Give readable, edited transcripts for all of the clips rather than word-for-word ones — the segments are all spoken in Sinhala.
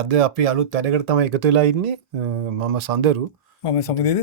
අද අපි අලුත් වැඩකට තමයි එකතු වෙලා ඉන්නේ. මම සඳරු. මම සමුදේද.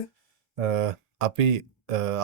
අපි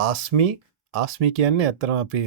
ආස්මී කියන්නේ ඇත්තටම අපි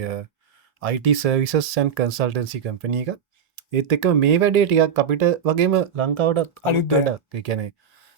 IT services and consultancy company එක. ඒත් එක්ක මේ වැඩේ ටිකක් අපිට වගේම ලංකාවටත් අලුත් වැඩක්. ඒ කියන්නේ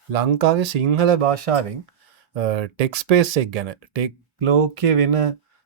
ලංකාවේ සිංහල භාෂාවෙන් ටෙක් ස්පේස් එක ගැන, ටෙක් ලෝකයේ වෙන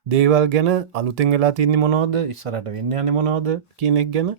දේවල් ගැන අලුතෙන් වෙලා තින්නේ මොනවද, ඉස්සරහට වෙන්න යන්නේ මොනවද කියන එක ගැන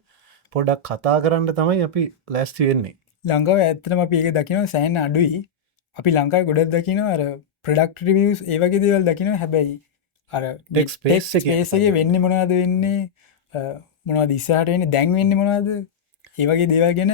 පොඩක් කතා කරන්න තමයි අපි ලෑස්ති වෙන්නේ. ලංකාව ඇත්තටම අපි ඒක දකිනවා සෑහෙන අඩුයි. අපි ලංකාවේ ගොඩක් දකිනවා අර ප්‍රොඩක්ට් රිවිව්ස් ඒ වගේ දේවල් දකිනවා. හැබැයි අර ටෙක් ස්පේස් ස්පේස් එකේ වෙන්නේ මොනවද වෙන්නේ, මොනවද ඉස්සරහට වෙන්නේ, දැන් වෙන්නේ මොනවද, ඒ වගේ දේවල් ගැන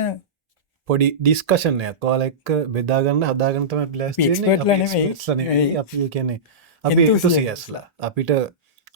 පොඩි ඩිස්කෂන් එකක් ඔයාලා එක්ක බෙදාගන්න හදාගන්න තමයි අපි ලෑස්ති වෙන්නේ. එක්ස්පර්ට්ලා නෙමෙයි. expertsලා නෙමෙයි. අපි කියන්නේ අපි enthusiastලා. අපිට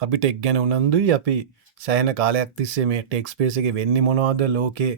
ටෙක් ගැන උනන්දුයි. අපි සෑහෙන කාලයක් තිස්සේ මේ ටෙක් ස්පේස් එකේ වෙන්නේ මොනවද, ලෝකේ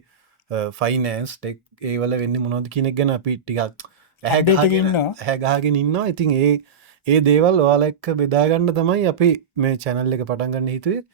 ෆයිනෑන්ස් ටෙක් ඒ වල වෙන්නේ මොනවද කියන එක ගැන අපි ටිකක් ඇහැ ගහගෙන ඉන්නවා. ඉතින් ඒ දේවල් ඔයාලා එක්ක බෙදාගන්න තමයි අපි මේ channel එක පටන් ගන්න හිතුවේ.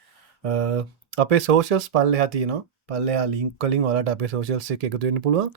අපේ socials පල්ලෙහා තියෙනවා. පල්ලෙහා link වලින් ඔයාලට අපේ socials එක එකතු වෙන්න පුළුවන්.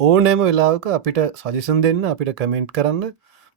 ඕනෑම වෙලාවක අපිට suggestion දෙන්න, අපිට comment කරන්න.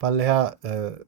පල්ලෙහා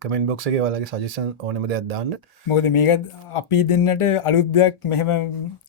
කමෙන්ට් බොක්ස් එකේ ඔයාලගේ සජෙෂන් ඕනම දෙයක් දාන්න. මොකද මේක අපි දෙන්නට අලුත් දෙයක් මෙහෙම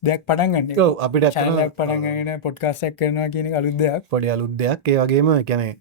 දෙයක් පටන් ගන්න. ඔව් අපිට channel එකක් පටන් ගන්න පොඩ්කාස්ට් එකක් කරනවා කියන එක අලුත් දෙයක්. පොඩි අලුත් දෙයක්. ඒ වගේම කියන්නේ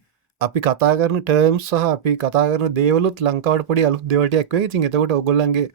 අපි කතා කරන ටර්ම්ස් සහ අපි කතා කරන දේවලුත් ලංකාවට පොඩි අලුත් දේවල් ටිකක් වෙයි. ඉතින් එතකොට ඔයගොල්ලන්ගේ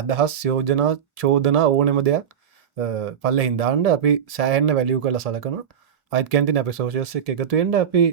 අදහස්, යෝජනා, චෝදනා ඕනම දෙයක් පල්ලෙහින් දාන්න. අපි සෑහෙන්න වැලියු කරලා සලකනවා. ආයිත් කියන්නේ අපේ සෝෂියල්ස් එක්ක එකතු වෙන්න අපි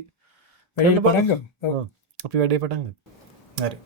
වැඩේ පටන් ගමු. අපි වැඩේ පටන් ගමු. හරි.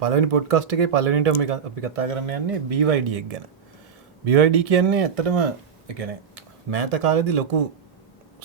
පළවෙනි පොඩ්කාස්ට් එකේ පළවෙනිට අපි කතා කරන්න යන්නේ BYD එක ගැන. BYD කියන්නේ ඇත්තටම ඒ කියන්නේ මෑත කාලේදී ලොකු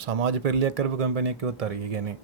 සමාජ පෙරලියක් කරපු කම්පැනි එකක් කිව්වොත් හරි. ඒ කියන්නේ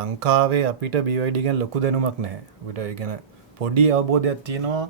ලංකාවේ අපිට BYD ගැන ලොකු දැනුමක් නැහැ. අපිට ඒ කියන්නේ පොඩි අවබෝධයක් තියෙනවා.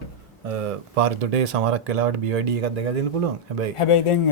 පාරිතොටේ සමහරක් වෙලාවට BYD එකක් දැකලා දෙන්න පුළුවන්. හැබැයි දැන්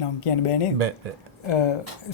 නම් කියන්න බෑනේ. බෑ.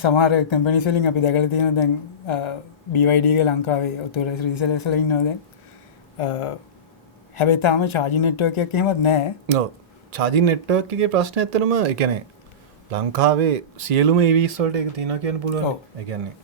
සමහර කම්පැනිස් වලින් අපි දැකලා තියෙනවා දැන් BYD එක ලංකාවේ ඔතොරයිස් රීසෙලර්ස්ලා ඉන්නවා දැන්. හැබැයි තාම charging network එකක් එහෙමත් නැහැ. ඔව්. charging network එකේ ප්‍රශ්නේ ඇත්තටම ඒ කියන්නේ ලංකාවේ සියලුම EVs වලට ඒක තියෙනවා කියන්න පුළුවන්. ඒ කියන්නේ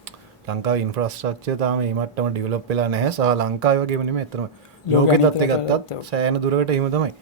ලංකාවේ ඉන්ෆ්‍රාස්ට්‍රක්චර් තාම මේ මට්ටමට ඩෙවලොප් වෙලා නැහැ. සහ ලංකාවේ වගේම නෙමෙයි ඇත්තටම ලෝකෙටත් එක ගත්තත් සෑහෙන දුරකට එහෙම තමයි.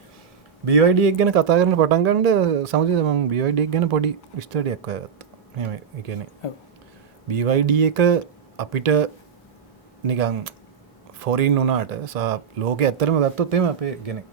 BYD එක ගැන කතා කරන්න පටන් ගන්න සමුදිත මම BYD එක ගැන පොඩි විස්තර ටිකක් හොයාගත්තා. මෙහෙම ඒ කියන්නේ BYD එක අපිට නිකන් ෆොරින් වුණාට සහ ලෝකෙ ඇත්තටම ගත්තොත් එහෙම අපේ කියන්නේ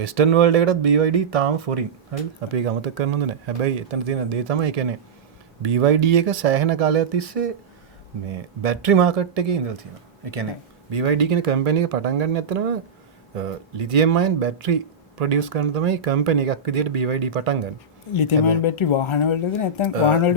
වෙස්ටර්න් වර්ල්ඩ් එකටත් BYD තාම ෆොරින්. හරිද? අපි ඒක අමතක කරන්න හොඳ නැහැ. හැබැයි එතන තියෙන දේ තමයි කියන්නේ BYD එක සෑහෙන කාලයක් තිස්සේ මේ බැටරි මාකට් එකේ ඉඳලා තියෙනවා. ඒ කියන්නේ BYD කියන කම්පැනි එක පටන් ගන්න ඇත්තටම ලිතියම් අයන් බැටරි ප්‍රොඩියුස් කරන තමයි කම්පැනි එකක් විදිහට BYD පටන් ගන්න. ලිතියම් අයන් බැටරි වාහන වලද නැත්නම්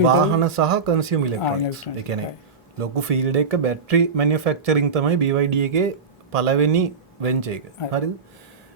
වාහන සහ කන්සියුමර් ඉලෙක්ට්‍රොනික්ස්. ඒ කියන්නේ ලොකු ෆීල්ඩ් එක බැටරි මැනුෆැක්චරින් තමයි BYD එකේ පළවෙනි වෙන්චර් එක. හරිද?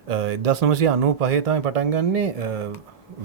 1995 තමයි පටන් ගන්නේ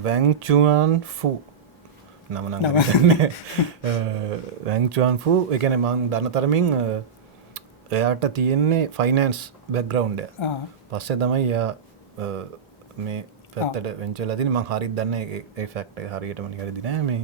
වැන් චුවන් ෆූ නම නම් වැන් චුවන් ෆූ. ඒ කියන්නේ මම දන්න තරමින් එයාට තියෙන්නේ ෆයිනෑන්ස් බෑග්ග්‍රවුන්ඩ් එක. පස්සේ තමයි එයා මේ පැත්තට වෙන්චර්ලා තියෙන්නේ. මම හරියට දන්නේ ඒ ෆැක්ට් එක හරියටම නිවැරදි නෑ. මේ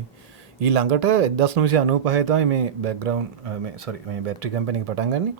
ඊළඟට 1995 තමයි මේ බෑග්ග්‍රවුන්ඩ් මේ බැටරි කම්පැනි එක පටන් ගන්නේ.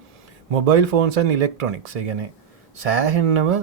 Mobile phones and electronics. ඒ කියන්නේ සෑහෙන්නම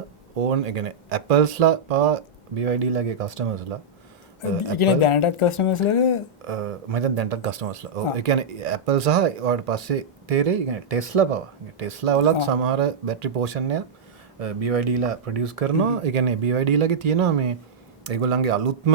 ඕන් ඒ කියන්නේ ඇපල්ස්ලා පවා BYD ලගේ කස්ටමර්ස්ලා ඒ කියන්නේ දැනටත් කස්ටමර්ස්ලාද මම දැනටත් කස්ටමර්ස්ලා. ඔව් ඒ කියන්නේ ඇපල් සහ ඊට පස්සේ තේරෙයි කියන්නේ ටෙස්ලා පවා. ටෙස්ලා වලත් සමහර බැටරි පෝෂන් එක BYD ලා ප්‍රොඩියුස් කරනවා. ඒ කියන්නේ BYD ලගේ තියෙනවා මේ ඒගොල්ලන්ගේ අලුත්ම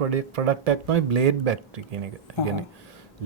ප්‍රොඩක්ට් එකක් තමයි බ්ලේඩ් බැටරි කියන එක. ඒ කියන්නේ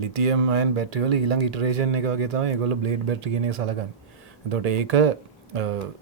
ලිතියම් අයන් බැටරි වල ඊළඟ ඉටරේෂන් එක වගේ තමයි ඒගොල්ලෝ බ්ලේඩ් බැටරි කියන එක සලකන්නේ. එතකොට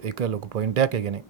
ඒක ලොකු පොයින්ට් එකක්. ඒ කියන්නේ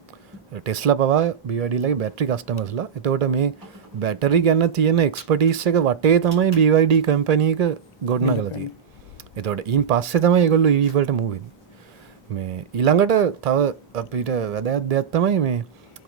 ටෙස්ලා පවා BYD ලගේ බැටරි කස්ටමර්ස්ලා. එතකොට මේ බැටරි ගැන තියෙන එක්ස්පර්ටීස් එක වටේ තමයි BYD කම්පැනි එක ගොඩනගලා තියෙන්නේ. එතකොට ඊන් පස්සේ තමයි ඒගොල්ලෝ EV වලට මූව් වෙන්නේ. මේ ඊළඟට තව අපිට වැදගත් දෙයක් තමයි මේ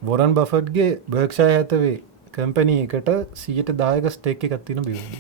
වොරන් බෆට්ගේ බර්ක්ෂයර් හැතවේ කම්පැනි එකට 10% ස්ටේක් එකක් තියෙන BYD.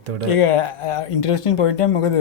එතකොට ඒක ඉන්ටරෙස්ටිං පොයින්ට් එකක්. මොකද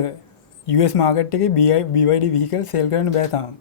US මාකට් එකේ BYD vehicle sell කරන්න බෑ තාම.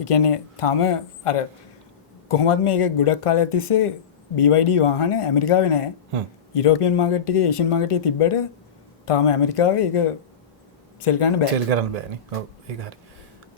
ඒ කියන්නේ තාම අර කොහොමත් මේක ගොඩක් කාලයක් තිස්සේ BYD වාහන ඇමරිකාවේ නැහැ. යුරෝපියන් මාකට් එකේ ඒෂියන් මාකට් එකේ තිබ්බට තාම ඇමරිකාවේ ඒක සෙල් කරන්න බෑ. සෙල් කරන්න බෑනේ. ඔව් ඒක හරි.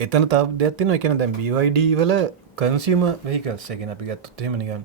එතන තව දෙයක් තියෙනවා. ඒ කියන්නේ දැන් BYD වල කන්සියුමර් වෙහිකල්ස් ඒ කියන්නේ අපි ගත්තොත් එහෙම නිකන්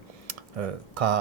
කා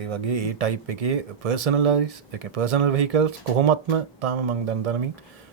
ඒ වගේ ඒ ටයිප් එකේ පර්සනලයිස් ඒ කියන්නේ පර්සනල් වෙහිකල්ස් කොහොමත්ම තාම මම දැන් තරමින්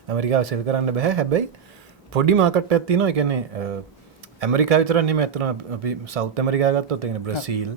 ඇමරිකාවේ සෙල් කරන්න බෑ. හැබැයි පොඩි මාකට් එකක් තියෙනවා. ඒ කියන්නේ ඇමරිකාව විතරක් නෙමෙයි අතන අපි සවුත් ඇමරිකාව ගත්තොත් ඒ කියන්නේ බ්‍රසීල්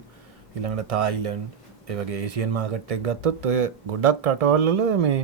ඊළඟට තායිලන්ඩ් ඒ වගේ ඒසියන් මාකට් එක ගත්තොත් ඔය ගොඩක් රටවල් වල මේ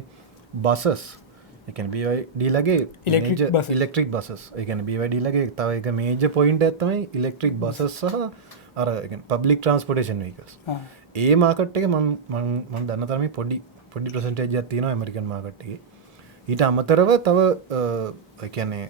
බසස් ඒ කියන්නේ BYD ලගේ ඉලෙක්ට්‍රික් බසස් ඒ කියන්නේ BYD ලගේ තව එක මේජර් පොයින්ට් එකක් තමයි ඉලෙක්ට්‍රික් බසස් සහ අර ඒ කියන්නේ පබ්ලික් ට්‍රාන්ස්පෝර්ටේෂන් වෙහිකල්ස්. ඒ මාකට් එකේ මම දන්න තරමේ පොඩි පර්සන්ටේජ් එකක් තියෙනවා ඇමරිකන් මාකට් එකේ. ඊට අමතරව තව ඒ කියන්නේ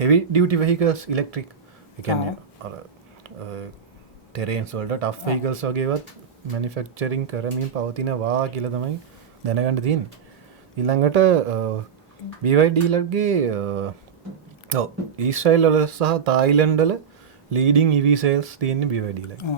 හෙවි ඩියුටි වෙහිකල්ස් ඉලෙක්ට්‍රික් ඒ කියන්නේ අර ටෙරේන්ස් වලට ටෆ් වෙහිකල්ස් වගේවත් මැනුෆැක්චරින් කරමින් පවතිනවා කියලා තමයි දැනගන්න තියෙන්නේ. ඊළඟට BYD ලගේ ඔව් ඊශ්‍රායල් වල සහ තායිලන්ඩ් වල ලීඩින් EV සේල්ස් තියෙන්නේ BYD ලගේ.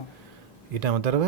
ඊට අමතරව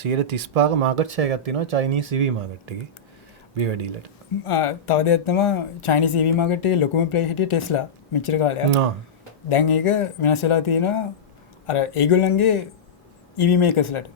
135ක මාකට් ෂෙයා එකක් තියෙනවා චයිනීස් EV මාකට් එකේ BYD ලට. තව දෙයක් තමයි චයිනීස් EV මාකට් එකේ ලොකුම ප්ලේයර් හිටියේ ටෙස්ලා මෙච්චර කාලයක්. දැන් ඒක වෙනස් වෙලා තියෙනවා අර ඒගොල්ලන්ගේ EV මේකර්ස්ලට.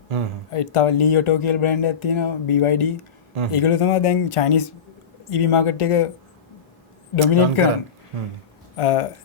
තව ලී ඔටෝ කියලා බ්‍රෑන්ඩ් එකක් තියෙනවා BYD. ඒගොල්ලෝ තමයි දැන් චයිනීස් EV මාකට් එක ඩොමිනේට් කරන්නේ.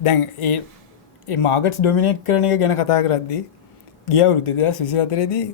දැන් ඒ මාකට්ස් ඩොමිනේට් කරන එක ගැන කතා කරද්දී ගිය අවුරුද්ද 2024 දී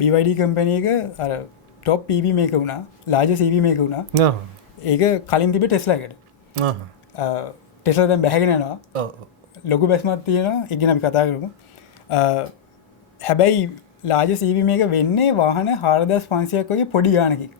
BYD කම්පැනි එක අර ටොප් EV මේකර් වුණා, ලාර්ජස්ට් EV මේකර් වුණා. ඒක කලින් තිබ්බේ ටෙස්ලා එකට. ටෙස්ලා දැන් බැහැගෙන යනවා. ලොකු බැස්මක් තියෙනවා. ඒක ගැන අපි කතා කරමු. හැබැයි ලාර්ජස්ට් EV මේකර් වෙන්නේ වාහන 4500ක් වගේ පොඩි ගානකින්.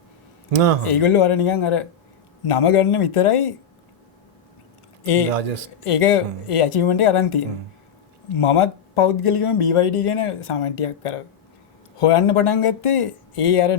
ඒගොල්ලෝ අර නිකන් අර නම ගන්න විතරයි ඒක ඒ ඇචීව්මන්ට් එක අරන් තියෙන්නේ. මමත් පෞද්ගලිකව BYD ගැන සමන්ටියක් කර හොයන්න පටන් ගත්තේ ඒ අර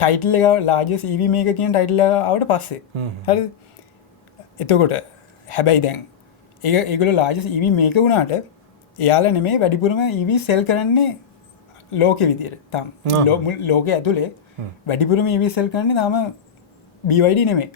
ටයිටල් එක ලාර්ජස්ට් EV මේකර් කියන ටයිටල් එක ආවට පස්සේ. හරිද? එතකොට හැබැයි දැන් ඒගොල්ලෝ ලාර්ජස්ට් EV මේකර් වුණාට එයාලා නෙමෙයි වැඩිපුරම EV සෙල් කරන්නේ ලෝකෙ විදියට. තාම ලෝකෙ ඇතුලේ වැඩිපුරම EV සෙල් කරන්නේ තාම BYD නෙමෙයි.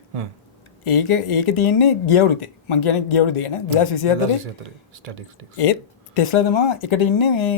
ඒක තියෙන්නේ ගිය අවුරුද්දේ. මම කියන්නේ ගිය අවුරුද්දේ ගැන 2024 ස්ටැටිස්ටික්ස්. ඒත් ටෙස්ලා තමයි එකට ඉන්නේ මේ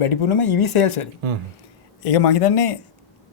වැඩිපුරම EV සේල්ස් වලින්. ඒක මම හිතන්නේ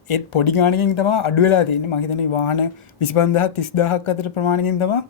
ඒත් පොඩි ගානකින් තමයි අඩු වෙලා තියෙන්නේ. මම හිතන්නේ වාහන 25000 30000ක් අතර ප්‍රමාණයකින් තමයි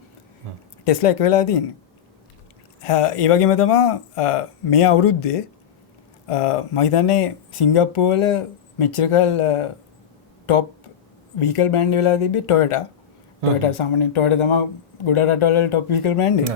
ටෙස්ලා එක වෙලා තියෙන්නේ. ඒ වගේම තමයි මේ අවුරුද්දේ මම හිතන්නේ සිංගප්පූරු වල මෙච්චරකල් ටොප් වීකල් බ්‍රෑන්ඩ් වෙලා තිබ්බේ Toyota. Toyota සාමාන්‍යයෙන් Toyota තමයි ගොඩ රටවල් වල ටොප් වීකල් බ්‍රෑන්ඩ් එක.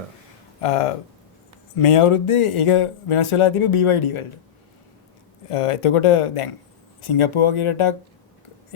මේ අවුරුද්දේ ඒක වෙනස් වෙලා තිබ්බේ BYD වලට. එතකොට දැන් සිංගප්පූරු වගේ රටක්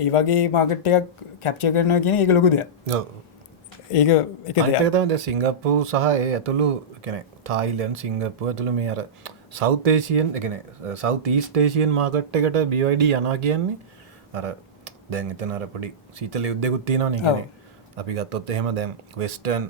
ඒ වගේ මාකට් එකක් කැප්චර් කරනවා කියන එක ලොකු දෙයක්. ඔව්. ඒක එක දෙයක්. ඒක තමයි දැන් සිංගප්පූරු සහ ඒ ඇතුළු කියන්නේ තායිලන්ඩ් සිංගප්පූරු ඇතුළු මේ අර සවුත් ඒසියන් ඒ කියන්නේ සවුත් ඊස්ට් ඒසියන් මාකට් එකට BYD යනවා කියන්නේ අර දැන් එතන අර පොඩි සීතල යුද්ධයකුත් තියෙනවනේ කියන්නේ අපි ගත්තොත් එහෙම දැන් වෙස්ටර්න්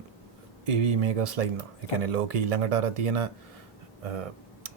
EV මේකර්ස්ලා ඉන්නවා. ඒ කියන්නේ ලෝකේ ඊළඟට අර තියෙන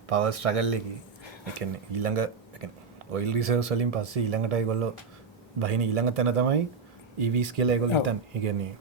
පවර් ස්ට්‍රගල් එකේ ඒ කියන්නේ ඊළඟ ඒ කියන්නේ ඔයිල් රිසර්ව්ස් වලින් පස්සේ ඊළඟට ඒගොල්ලෝ බහින ඊළඟ තැන තමයි EVs කියලා ඒගොල්ලෝ හිතන්නේ. ඒ කියන්නේ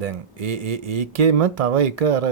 දැන් ඒකෙම තව එක අර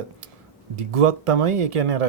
දිගුවක් තමයි ඒ කියන්නේ අර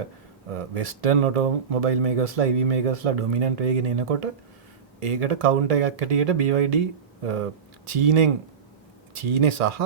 වෙස්ටර්න් ඔටෝමොබයිල් මේකර්ස්ලා EV මේකර්ස්ලා ඩොමිනන්ට් වෙගෙන එනකොට ඒකට කවුන්ටර් එකක් හැටියට BYD චීනේ සහ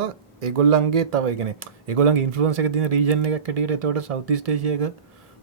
ඒගොල්ලන්ගේ තව ඒ කියන්නේ ඒගොල්ලන්ගේ ඉන්ෆ්ලුවන්ස් එක තියෙන රීජන් එකක් හැටියට එතකොට සවුත් ඊස්ට් ඒෂියා එක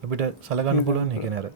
අපිට සලකන්න පුළුවන්. ඒ කියන්නේ අර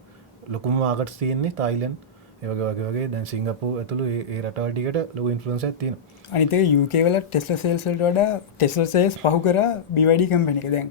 ලොකුම මාකට්ස් තියෙන්නේ තායිලන්ඩ් ඒ වගේ දැන් සිංගප්පූරු ඇතුළු ඒ රටවල් ටිකට ලොකු ඉන්ෆ්ලුවන්ස් එකක් තියෙනවා. අනිත් එක UK වල ටෙස්ලා සේල්ස් වලට වඩා ටෙස්ලා සේල්ස් පහු කරා BYD කම්පැනි එක දැන්.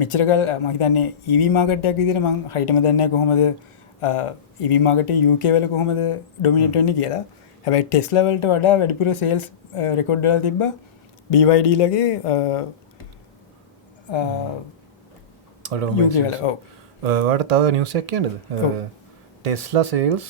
මෙච්චර කල් මම හිතන්නේ EV මාකට් එකක් විදිහට මම හයිටම දන්නේ නැහැ කොහොමද EV මාකට් එක UK වල කොහොමද ඩොමිනේට් වෙන්නේ කියලා. හැබැයි ටෙස්ලා වලට වඩා වැඩිපුර සේල්ස් රෙකෝඩ් කරලා තිබ්බා BYD ලගේ UK වල. ඔව්. වාට තව නිවුස් එකක් කියන්නද? ටෙස්ලා සේල්ස්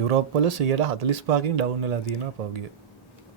යුරෝප් වල 145කින් ඩවුන් වෙලා තියෙනවා පහුගිය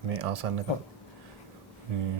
මේ ආසන්න කාලේ.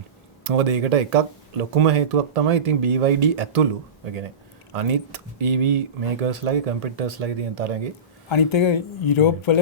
මොකද ඒකට එකක් ලොකුම හේතුවක් තමයි ඉතින් BYD ඇතුළු ඒ කියන්නේ අනිත් EV මේකර්ස් ලගේ කම්පියුටර්ස් ලගේ තියෙන තරගේ අනිතක යුරෝප්වල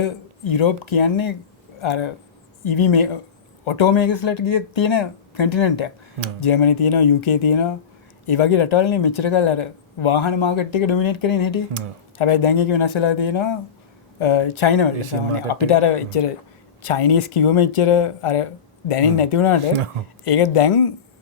යුරෝප් කියන්නේ අර ඉව මේ ඔටෝමේකස්ලට ගිය තියෙන කටිනට ජර්මනි තියෙන යුකේ තියෙන ඒවගේ රටවල්න්නේ මෙච්චර කල් අර වාහන මාකට්ක ඩොමිනේට් කරන හිට හැබැයි දැඟක වෙනස්සලා තියෙනවා චයිනවල අපිට අර එච්චර චයිනීස් කිවම එච්චර අර දැනින් නැතිවුණට ඒක දැන්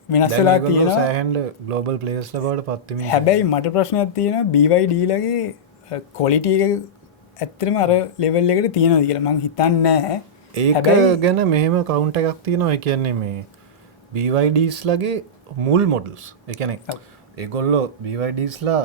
වෙනස්සලා තියෙන සෑහන්ඩ ගලෝබල් පලේස්ල බවට පත්වීම හැබැයි මට ප්‍රශ්නයක් තියෙන බීවයිඩීලගේ කොලිටිය ඇත්තරම අර ලෙවල් එකට තියෙනද කියලා මං හිතන්න නෑ ඒක ගැන මෙහෙම කවුන්ට එකක් තියෙනවා කියන්නේ මේ BYDs ලගේ මුල් මොඩල්ස් එකන ඒගොල්ලෝ BYDස්ලා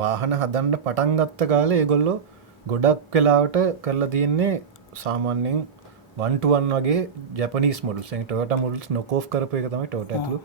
වාහන හදන්ඩ පටන් ගත්ත කාලේ ඒගොල්ලෝ ගොඩක් වෙලාවට කරලා තියෙන්නේ සාමාන්‍යයෙන් 1-1 වගේ ජැපනීස් මොඩල්ස් ටොයෝට මොඩල්ස් නොකෝෆ් කරපු එක තමයි ටොයෝටා ඇතුළු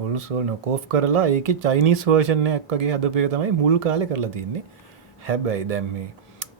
මොඩල්ස් වල නොකෝෆ් කරලා ඒකේ චයිනීස් වර්ෂන් එකක් වගේ හදපු එක තමයි මුල් කාලේ කරලා තියෙන්නේ. හැබැයි දැන් මේ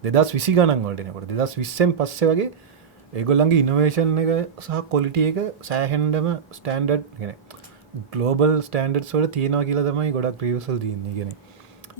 2020 ගණන් වලට එනකොට 2020න් පස්සේ වගේ ඒගොල්ලන්ගේ ඉනෝවේෂන් එක සහ ක්වොලිටි එක සෑහෙන්නම ස්ටෑන්ඩඩ් කියන්නේ ග්ලෝබල් ස්ටෑන්ඩඩ්ස් වල තියෙනවා කියලා තමයි ගොඩක් රිවිව්ස් වල තියෙන්නේ. කියන්නේ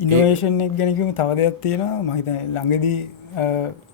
ඉනෝවේෂන් එක ගැන කිව්වම තව දෙයක් තියෙනවා මම හිතන්නේ ළඟදී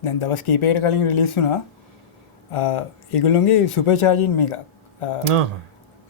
දැන් දවස් කීපයකට කලින් රිලීස් වුණා ඒගොල්ලොන්ගේ සුපර් චාර්ජින් මේක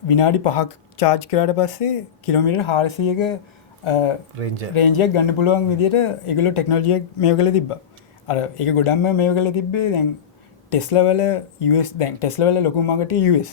විනාඩි 5ක් චාර්ජ් කරාට පස්සේ කිලෝමීටර් 400ක රේන්ජයක් ගන්න පුළුවන් විදිහට ඒගොල්ලෝ ටෙක්නොලොජි එක මේව කරලා තිබ්බා. අර ඒක ගොඩක්ම මේව කරලා තිබ්බේ දැන් ටෙස්ලා වල US දැන් ටෙස්ලා වල ලොකුම මාකට් එක US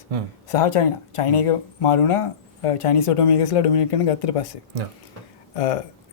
සහ චයිනා. චයිනා එක මාරු වුණා චයිනීස් ඔටෝමේකර්ස්ලා ඩොමිනේට් කරන ගත්තට පස්සේ.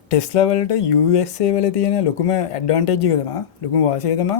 ටෙස්ලා වලට USA වල තියෙන ලොකුම ඇඩ්වාන්ටේජ් එක තමයි ලොකුම වාසිය තමයි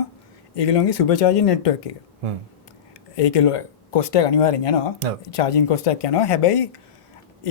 ඒගොල්ලන්ගේ සුපර් චාර්ජින් නෙට්වර්ක් එක. ඒක කොස්ට් එක අනිවාර්යෙන් යනවා. චාර්ජින් කොස්ට් එකක් යනවා. හැබැයි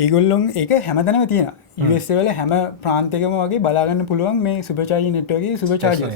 ඒගොල්ලොන් ඒක හැමතැනම තියෙනවා. USA වල හැම ප්‍රාන්තයකම වගේ බලා ගන්න පුළුවන් මේ සුපර් චාර්ජින් නෙට්වර්ක් එකේ සුපර් චාර්ජර්.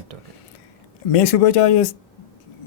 මේ සුපර් චාර්ජර්ස්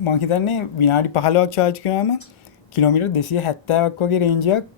මම හිතන්නේ විනාඩි 15ක් චාර්ජ් කරාම කිලෝමීටර් 270ක් වගේ රේන්ජ් එකක්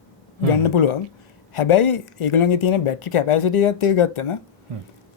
ගන්න පුළුවන්. හැබැයි ඒගොල්ලන්ගේ තියෙන බැටරි කැපැසිටි එකත් ඒක ගත්තම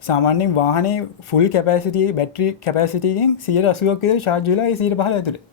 සාමාන්‍යයෙන් වාහනේ ෆුල් කැපැසිටි බැටරි කැපැසිටි එකෙන් 180ක් විතර චාර්ජ් වෙලා ඒ 115 ඇතුලේ.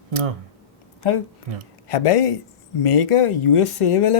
හරි. හැබැයි මේක USA වල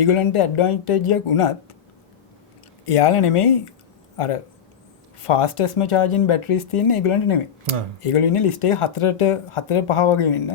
ඒගොල්ලන්ට ඇඩ්වාන්ටේජ් එකක් උනත් එයාලා නෙමෙයි අර ෆාස්ටස්ම චාර්ජින් බැටරිස් තියෙන්නේ ඒගොල්ලන්ට නෙමෙයි. ඒගොල්ලෝ ඉන්නේ ලිස්ට් එකේ 4 වගේ වෙන්න.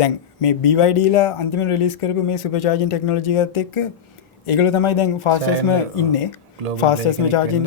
දැන් මේ BYD ලා අන්තිමට රිලීස් කරපු මේ සුපර් චාර්ජින් ටෙක්නොලොජි එකත් එක්ක ඒගොල්ලෝ තමයි දැන් ෆාස්ටස්ම ඉන්නේ. ෆාස්ටස්ම චාර්ජින්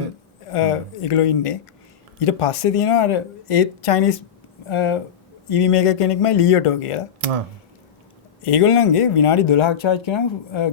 ඒගොල්ලෝ ඉන්නේ. ඊට පස්සේ තියෙනවා අර ඒ චයිනීස් EV මේකර් කෙනෙක්මයි ලී ඔටෝ කියලා. ඒගොල්ලන්ගේ විනාඩි 12ක් චාර්ජ් කරාම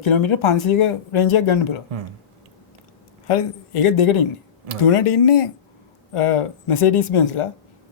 කිලෝමීටර් 500ක රේන්ජ් එකක් ගන්න පුළුවන්. හරි ඒක දෙකට ඉන්නේ. තුනට ඉන්නේ Mercedes Benz ලා.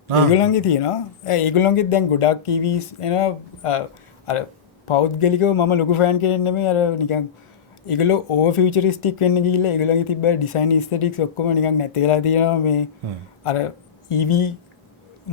ඒගොල්ලන්ගේ තියෙනවා. ඒගොල්ලන්ගේ දැන් ගොඩක් EVs එනවා අර පෞද්ගලිකව මම ලොකු ෆෑන් කෙනෙක් නෙමෙයි අර නිකන් ඒගොල්ලෝ ඕවර් ෆියුචරිස්ටික් වෙන්න ගිහිල්ලා ඒගොල්ලන්ගේ තිබ්බ ඩිසයින් ඉස්තෙටික්ස් ඔක්කොම නිකන් නැති වෙලා තියෙනවා මේ අර EV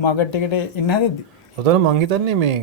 මාකට් එකට එන්න හදද්දි. ඔතන මං හිතන්නේ මේ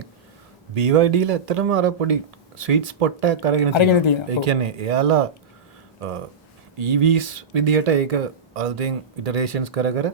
BYD ලා ඇත්තටම අර පොඩි ස්වීට් ස්පොට් එකක් අරගෙන තියෙනවා. ඒ කියන්නේ එයාලා EVs විදිහට ඒක අලුතෙන් ඉටරේෂන්ස් කර කර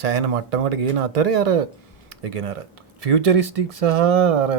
සෑහෙන මට්ටමකට ගේන අතරේ අර ඒ කියන්නේ අර ෆියුචරිස්ටික් සහ අර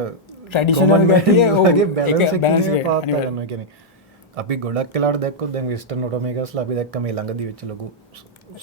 ට්‍රැඩිෂනල් ගතිය ඔයගේ බැලන්ස් එක පාත් කරනවා. ඒ කියන්නේ අපි ගොඩක් වෙලාවට දැක්කොත් දැන් වෙස්ටර්න් ඔටෝමේකර්ස්ලා අපි දැක්ක මේ ළඟදී වෙච්ච ලොකු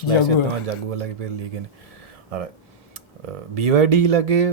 ස්ලෑෂ් එක තමයි ජගුවලගේ පෙරලී කියන්නේ. අර BYD ලගේ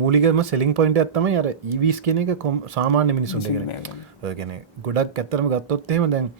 මූලිකම සෙලින් පොයින්ට් එකක් තමයි අර EVs කියන එක සාමාන්‍ය මිනිසුන්ට කියන්නේ. ඒ කියන්නේ ගොඩක් ඇත්තටම ගත්තොත් එහෙම දැන්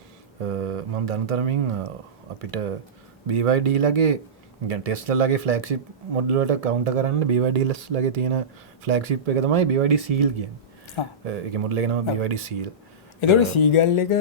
මම දන්නතරමින් අපිට BYD ලගේ يعني ටෙස්ලා ලගේ ෆ්ලැග්ෂිප් මොඩල් වලට කවුන්ටර් කරන්න BYD ලගේ තියෙන ෆ්ලැග්ෂිප් එක තමයි BYD Seal කියන්නේ. ඒකේ මොඩල් එක නම BYD Seal. එතකොට සීගල් එක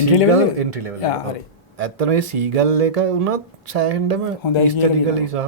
එන්ට්‍රි ලෙවල් හරි. ඇත්තටම මේ සීගල් එක උනත් සෑහෙන්නම හොඳයි ස්ටැටිකලි සහ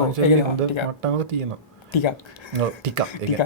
ෆන්ක්ෂනලි හොඳ මට්ටමක තියෙනවා. ටිකක්. ඔව් ටිකක්.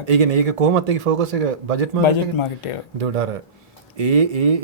ඒ කියන්නේ ඒක කොහොමද ඒකේ ફોකස් එක බජට් මාකට් එක. ඒකට අර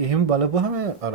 එහෙම බලපුවහම අර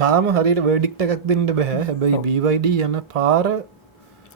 තාම හරියට වර්ඩික්ට් එකක් දෙන්න බෑ. හැබැයි BYD යන පාර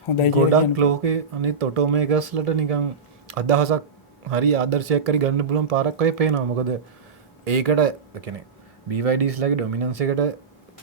හොඳයි ගොඩක් ලෝකේ අනිත් ඔටෝමේකර්ස්ලට නිකන් අදහසක් හරි ආදර්ශයක් හරි ගන්න පුළුවන් පාරක් වගේ පේනවා. මොකද ඒකට කියන්නේ BYDs ලගේ ඩොමිනන්ස් එකට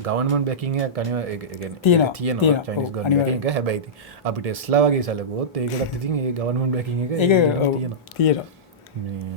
ගවර්න්මන්ට් බැකින් එකක් අනිවාර්යයෙන් තියෙනවා චයිනීස් ගවර්න්මන්ට් බැකින් එක. හැබැයි ඉතින් අපි ටෙස්ලා වගේ සැලකුවොත් ඒකටත් ඉතින් ඒ ගවර්න්මන්ට් බැකින් එක තියෙනවා.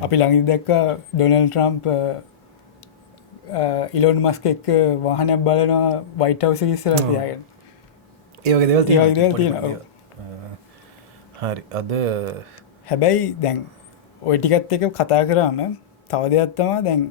අපි ළඟදී දැක්කා ඩොනල්ඩ් ට්‍රම්ප් ඉලෝන් මස්ක් එක්ක වාහනයක් බලනවා වයිට් හවුස් එකේ ඉස්සරහ තියාගෙන. ඒ වගේ දේවල් ඒ වගේ දේවල් පොඩි තියෙනවා, පොඩි දේවල්. හරි අද හැබැයි දැන් ඔය ටිකත් එක කතා කරාම තව දෙයක් තමා දැන්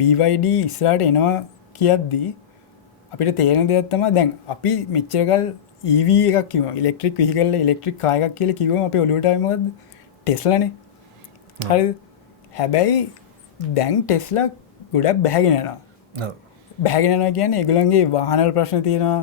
BYD ඉස්රාට එනවා කියද්දී අපිට තේරෙන දෙයක් තමා දැන් අපි මෙච්චරකල් EV එකක් කිව්වම ඉලෙක්ට්‍රික් වෙහිකල් ඉලෙක්ට්‍රික් කාර් එකක් කියලා කිව්වම අපේ ඔළුවට ආවේ මොකද්ද? ටෙස්ලානේ. හරිද? හැබැයි දැන් ටෙස්ලා ගොඩක් බැහැගෙන යනවා. ඔව්. බැහැගෙන යනවා කියන්නේ ඒගොල්ලන්ගේ වාහනවල ප්‍රශ්න තියෙනවා,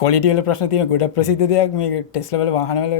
ක්වොලිටි වල ප්‍රශ්න තියෙනවා. ගොඩක් ප්‍රසිද්ධ දෙයක් මේක ටෙස්ලා වල වාහනවල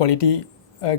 ක්වොලිටි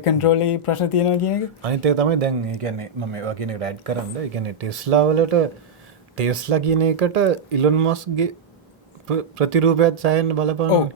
කන්ට්‍රෝල් එකේ ප්‍රශ්න තියෙනවා කියන එක. අනිත් එක තමයි දැන් ඒ කියන්නේ මම ඒවා කියන එකට ඇඩ් කරන්න. ඒ කියන්නේ ටෙස්ලා වලට ටෙස්ලා කියන එකට ඉලොන් මස්ක්ගේ ප්‍රතිරූපයක් සෑහෙන්න බලපානවා.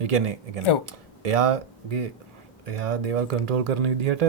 ඒ කියන්නේ ඔව්. එයා දේවල් කන්ට්‍රෝල් කරන විදිහට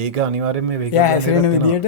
ඒක අනිවාර්යෙන් මේ එයා හැසිරෙන විදිහට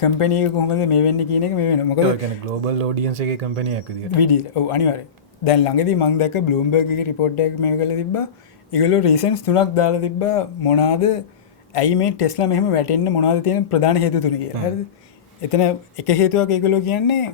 කම්පැනි එක කොහොමද මේ වෙන්නේ කියන එක මේ වෙනවා. මොකද ඒ කියන්නේ ග්ලෝබල් ඔඩියන්ස් එකේ කම්පැනි එකක් විදිහට. විදිහට. ඔව් අනිවාර්යෙන්. දැන් ළඟදී මම දැක්ක බ්ලූම්බර්ග් එකේ රිපෝට් එකක් මේක කරලා තිබ්බා. ඒගොල්ලෝ රීසන්ස් තුනක් දාලා තිබ්බා මොනවාද ඇයි මේ ටෙස්ලා මෙහෙම වැටෙන්න මොනවාද තියෙන ප්‍රධාන හේතු තුන කියලා. හරිද? එතන එක හේතුවක් ඒගොල්ලෝ කියන්නේ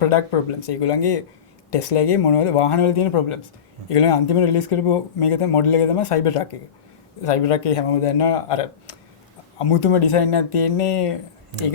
ප්‍රොඩක්ට් ප්‍රොබ්ලම්ස්. ඒගොල්ලන්ගේ ටෙස්ලාගේ මොනවද වාහනවල තියෙන ප්‍රොබ්ලම්ස්. ඒගොල්ලෝ අන්තිමට රිලීස් කරපු මේක තමයි මොඩල් එක තමයි සයිබර් ට්‍රක් එක. සයිබර් ට්‍රක් එක හැමෝම දන්නවා අර අමුතුම ඩිසයින් එකක් තියෙන්නේ. ඒක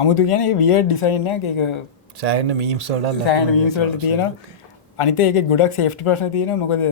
අමුතු කියන්නේ වියර්ඩ් ඩිසයින් එකක්. ඒක සෑහෙන මීම්ස් වලට සෑහෙන මීම්ස් වලට තියෙනවා. අනිත් ඒකේ ගොඩක් සේෆ්ටි ප්‍රශ්න තියෙනවා. මොකද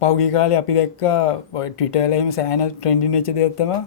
පෞගී කාලේ අපි දැක්කා ඔය Twitter වල එහෙම සෑහෙන ට්‍රෙන්ඩින් වෙච්ච දෙයක් තමයි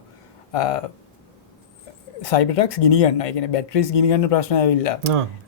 සයිබර් ට්‍රක්ස් ගිනි ගන්නවා. ඒ කියන්නේ බැටරිස් ගිනි ගන්න ප්‍රශ්න ඇවිල්ලා.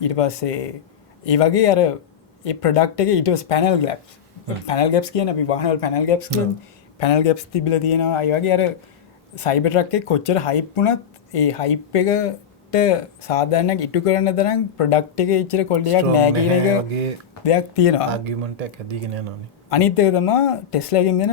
ඊට පස්සේ ඒ වගේ අර ඒ ප්‍රොඩක්ට් එකේ ඊට පස්සේ පැනල් ගැප්ස්. පැනල් ගැප්ස් කියන්නේ අපි වාහනවල පැනල් ගැප්ස් කියන්නේ පැනල් ගැප්ස් තිබිලා තියෙනවා. ඒ වගේ අර සයිබර් ට්‍රක් එක කොච්චර හයිප් වුණත් ඒ හයිප් එකට සාධාරණයක් ඉටු කරන්න තරම් ප්‍රොඩක්ට් එකේ ඉච්චර කොල්ඩයක් නෑ කියන එක දෙයක් තියෙනවා. ආගියුමන්ට් එකක් ඇදීගෙන යනවානේ. අනිත් එක තමයි ටෙස්ලාගෙන් දෙන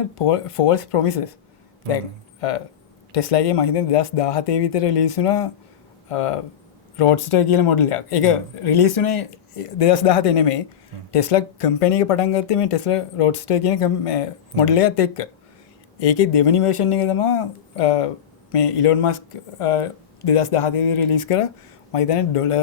ෆෝල්ස් ප්‍රොමිසස්. දැන් ටෙස්ලාගේ මම හිතන්නේ 2017 විතර රිලීස් වුණා රෝඩ්ස්ටර් කියන මොඩල් එකක්. ඒක රිලීස් වුණේ 2017 නෙමෙයි. ටෙස්ලා කම්පැනි එක පටන් ගත්තේ මේ ටෙස්ලා රෝඩ්ස්ටර් කියන මොඩල් එකත් එක්ක. ඒකේ දෙවෙනි වර්ෂන් එක තමයි මේ ඉලොන් මස්ක් 2017 රිලීස් කරා. මම හිතන්නේ ඩොලර්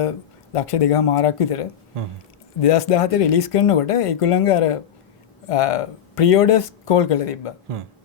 ලක්ෂ 2.5ක් විතර. 2017 රිලීස් කරනකොට ඒගොල්ලන්ගේ අර ප්‍රියෝඩර්ස් කෝල් කරලා තිබ්බා.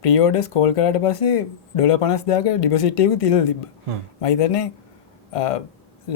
ප්‍රියෝඩර්ස් කෝල් කරාට පස්සේ ඩොලර් 50,000ක ඩිපොසිට් එකක් තියලා තිබ්බා. මම හිතන්නේ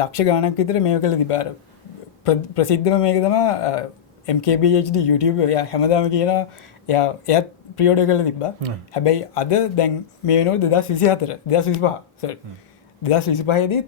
ලක්ෂ ගාණක් විතර මේක කරලා තිබ්බා. අර ප්‍රසිද්ධම මේක තමයි MKBHD YouTube එයා හැමදාම කියනවා එයාත් ප්‍රියෝඩර් කරලා තිබ්බා. හැබැයි අද දැන් මේ වෙනකොට 2025 දී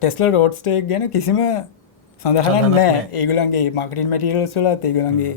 ටෙස්ලා රෝඩ්ස්ටර් එක ගැන කිසිම සඳහනක් නැහැ. ඒගොල්ලන්ගේ මාකටිං මැටීරියල්ස් වලත් ඒගොල්ලන්ගේ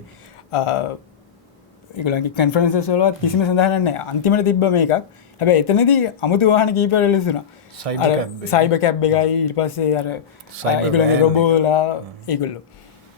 කන්ෆරන්සස් වලත් කිසිම සඳහනක් නැහැ. අන්තිමට තිබ්බ මේකක්. හැබැයි එතනදී අමුතු වාහන කීපයක් රිලීස් වුණා. සයිබර් කැබ් එකයි ඊට පස්සේ අර ඒගොල්ලන්ගේ රොබෝලා ඒගොල්ලෝ.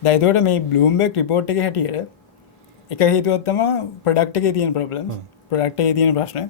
දැන් එතකොට මේ බ්ලූම්බර්ග් රිපෝට් එකේ හැටියට එක හේතුවක් තමයි ප්‍රොඩක්ට් එකේ තියෙන ප්‍රොබ්ලම්ස්. ප්‍රොඩක්ට් එකේ තියෙන ප්‍රශ්න.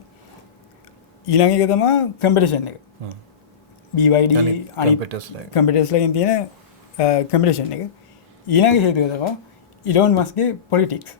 ඊළඟ එක තමයි කම්පිටිෂන් එක. BYD අනිත් කම්පිටිටර්ස්ලාගෙන් තියෙන කම්පිටිෂන් එක. ඊළඟ හේතුව තමයි ඉලොන් මස්ක්ගේ පොලිටික්ස්.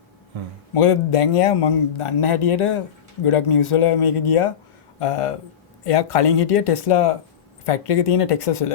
මොකද දැන් එයා මම දන්න හැටියට ගොඩක් නිවුස් වල මේක ගියා. එයා කලින් හිටිය ටෙස්ලා ෆැක්ටරි එක තියෙන ටෙක්සස් වල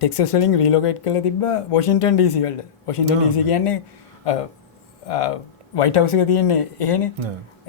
ටෙක්සස් වලින් රීලොකේට් කරලා තිබ්බා වොෂින්ටන් DC වලට. වොෂින්ටන් DC කියන්නේ වයිට් හවුස් එක තියෙන්නේ එහෙනේ.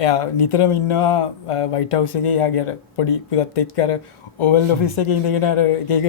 එයා නිතරම ඉන්නවා වයිට් හවුස් එකේ. එයාගේ අර පොඩි පුතත් එක්ක අර ඕවල් ඔෆිස් එකේ ඉඳගෙන අර එක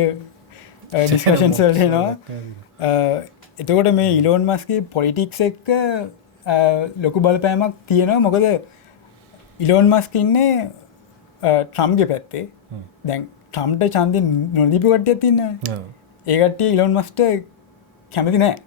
ඩිස්කෂන්ස් වලට එනවා. එතකොට මේ ඉලොන් මස්ක්ගේ පොලිටික්ස් එක්ක ලොකු බලපෑමක් තියෙනවා. මොකද ඉලොන් මස්ක් ඉන්නේ ට්‍රම්ප්ගේ පැත්තේ. දැන් ට්‍රම්ප්ට ඡන්දෙ නොදීපු කට්ටියක් ඉන්නවා. ඒ කට්ටිය ඉලොන් මස්ක්ට කැමති නැහැ.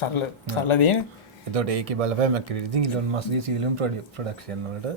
සරල දෙන. එතකොට ඒකේ බලපෑමක් ඉතින් ඉලොන් මස්ක්ගේ සීලම් ප්‍රොඩක්ෂන් වලට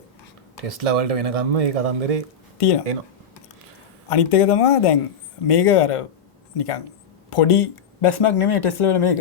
ටෙස්ලා වලට වෙනකම්ම ඒ කතන්දරේ තියෙනවා. අනිත් එක තමයි දැන් මේක අර නිකන් පොඩි බැස්මක් නෙමෙයි ටෙස්ලා වල මේක.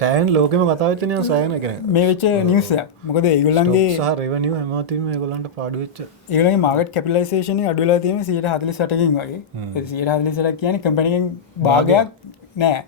සෑහෙන ලෝකෙම කතා වෙච්ච නේ සෑහෙන කියන්නේ. මේ වෙච්ච නිවුස් එක. මොකද ඒගොල්ලන්ගේ සහ රෙවෙනියු හැමතිස්සෙම ඒගොල්ලන්ට පාඩු වෙච්ච. ඒගොල්ලන්ගේ මාකට් කැපිටලයිසේෂන් එක අඩු වෙලා තියෙන 148කින් වගේ. 148ක් කියන්නේ කම්පැනි එකෙන් භාගයක් නෑ.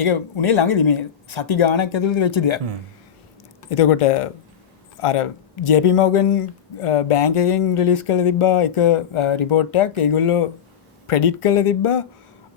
ඒක උනේ ළඟදී මේ සති ගාණක් ඇතුළත වෙච්ච දෙයක්. එතකොට අර JP Morgan බැංක් එකෙන් රිලීස් කරලා තිබ්බා එක රිපෝට් එකක්. ඒගොල්ලෝ ප්‍රෙඩික්ට් කරලා තිබ්බා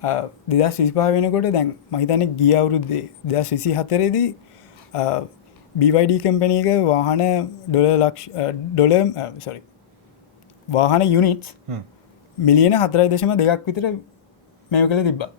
2025 වෙනකොට දැන් මම හිතන්නේ ගිය අවුරුද්දේ 2024දී BYD කම්පැනි එක වාහන වාහන යුනිට්ස් මිලියන 4.2ක් විතර මේව කළ තිබ්බා.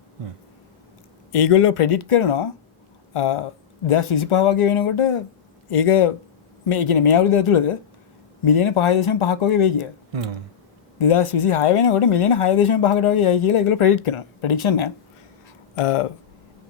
ඒගොල්ලෝ ප්‍රෙඩිට් කරනවා 2025 වගේ වෙනකොට ඒක මේ අවුරුද්ද ඇතුළත මිලියන 5.5ක් වගේ වෙයි කියලා. 2026 වෙනකොට මිලියන 6.5කට වගේ යයි කියලා ඒගොල්ලෝ ප්‍රෙඩික්ට් කරනවා. ප්‍රෙඩික්ෂන් එක.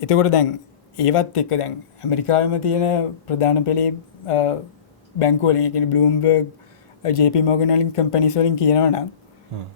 එතකොට දැන් ඒවත් එක්ක දැන් ඇමරිකාවෙම තියෙන ප්‍රධාන පෙළේ බැංකු වලින්, ඒ කියන්නේ Bloomberg, JP Morgan වලින් කම්පැනිස් වලින් කියනවා නම්,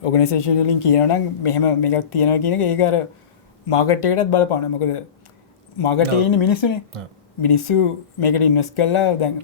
ඕගනයිසේෂන් වලින් කියනවා නම් මෙහෙම මේකක් තියෙනවා කියන එක ඒක අර මාකට් එකටත් බලපානවා. මොකද මාකට් එකේ ඉන්න මිනිස්සුනේ. මිනිස්සු මේකට ඉන්වෙස්ට් කරලා දැන්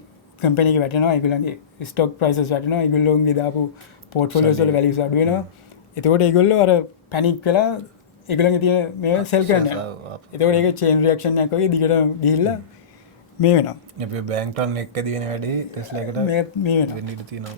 කම්පැනි එක වැටෙනවා, ඒගොල්ලන්ගේ ස්ටොක් ප්‍රයිසස් වැටෙනවා, ඒගොල්ලෝගේ දාපු පෝට්ෆෝලියෝස් වල වැලියුස් අඩු වෙනවා. එතකොට ඒගොල්ලෝ අර පැනික් වෙලා ඒගොල්ලන්ගේ තියෙන මේවා සෙල් කරනවා. එතකොට ඒක චේන් රියැක්ෂන් එකක් වගේ දිගට ගිහිල්ලා මේ වෙනවා. අපි බැංක් රන් එකදී වෙන වැඩේ ටෙස්ලා එකට මේ වෙනවා. වෙන්න ඉඩ තියෙනවා.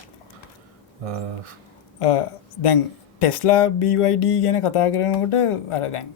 දැන් ටෙස්ලා BYD ගැන කතා කරනකොට අර දැන්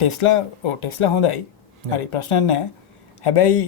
ටෙස්ලා හොඳයි. හරි ප්‍රශ්න නැහැ. හැබැයි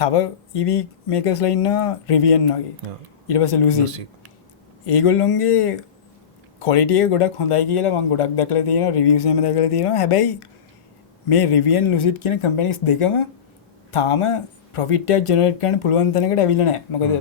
තව EV මේකර්ස්ලා ඉන්නවා Rivian වගේ. ඊට පස්සේ Lucid. ඒගොල්ලොන්ගේ කොලිටිය ගොඩක් හොඳයි කියලා මම ගොඩක් දැකලා තියෙනවා, රිවිව්ස් එහෙම දැකලා තියෙනවා. හැබැයි මේ Rivian Lucid කියන කම්පැනිස් දෙකම තාම ප්‍රොෆිට් එකක් ජෙනරේට් කරන්න පුළුවන් තැනකට ඇවිල්ලා නැහැ. මොකද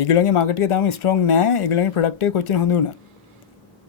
ඒගොල්ලන්ගේ මාකට් එක තාම ස්ට්‍රොංග් නැහැ. ඒගොල්ලන්ගේ ප්‍රොඩක්ට් එක කොච්චර හොඳ වුණා.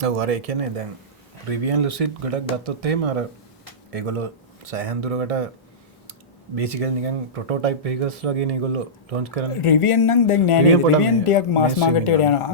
ඔව් අර ඒ කියන්නේ දැන් Rivian Lucid ගොඩක් ගත්තොත් එහෙම අර ඒගොල්ලෝ සෑහෙන දුරකට බේසිකලි නිකන් ප්‍රොටෝටයිප් වේකල්ස් වගේ නේ ඒගොල්ලෝ ලොන්ච් කරන්නේ. Rivian නම් දැන් නෑ නේද? Rivian ටිකක් මාස් මාකට් එකට යනවා.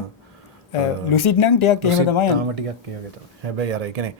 Lucid නම් ටිකක් එහෙම තමයි යන්නේ. තාම ටිකක් ඒ වගේ තමයි. හැබැයි අර ඒ කියන්නේ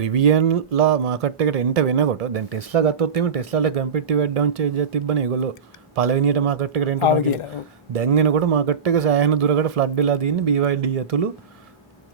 Rivian ලා මාකට් එකට එන්න වෙනකොට දැන් Tesla ගත්තොත් එහෙම Tesla ලා කම්පිටිටිව් ඇඩ්වාන්ටේජ් එකක් තිබ්බනේ ඒගොල්ලෝ පළවෙනියට මාකට් එකට එන්න කියලා. දැන් එනකොට මාකට් එක සෑහෙන දුරකට ෆ්ලඩ් වෙලා තියෙන්නේ BYD ඇතුළු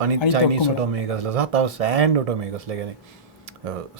අනිත් චයිනීස් ඔටෝමේකර්ස්ලා සහ තව සෑහෙන ඔටෝමේකර්ස්ලා කියන්නේ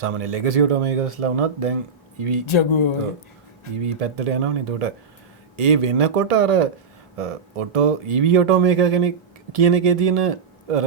සාමාන්‍ය ලෙගසි ඔටෝමේකර්ස්ලා වුණත් දැන් EV පැත්තට යනවනේ. එතකොට ඒ වෙනකොට අර ඔටෝ EV ඔටෝමේකර් කෙනෙක් කියන එකේ තියෙන අර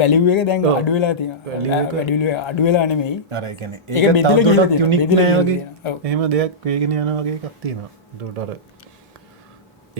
වැලියු එක දැන් අඩු වෙලා තියෙනවා. අඩු වෙලා නෙමෙයි. අර ඒ කියන්නේ ඒක බෙදලා ගිහලා තියෙනවා. යුනික් නෑ වගේ. එහෙම දෙයක් වේගෙන යන වගේ එකක් තියෙනවා. එතකොට අර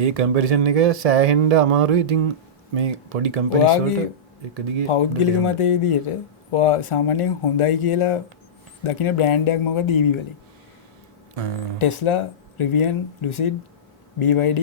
ඒ කම්පැරිසන් එක සෑහෙන්න අමාරුයි. ඉතින් මේ පොඩි කම්පැරිසන් වලට එක දිගේ පෞද්ගලික මතයේ විදිහට ඔයා සාමාන්‍යයෙන් හොඳයි කියලා දකින්න බ්‍රෑන්ඩ් එකක් මොකද EV වලින්? Tesla, Rivian, Lucid, BYD,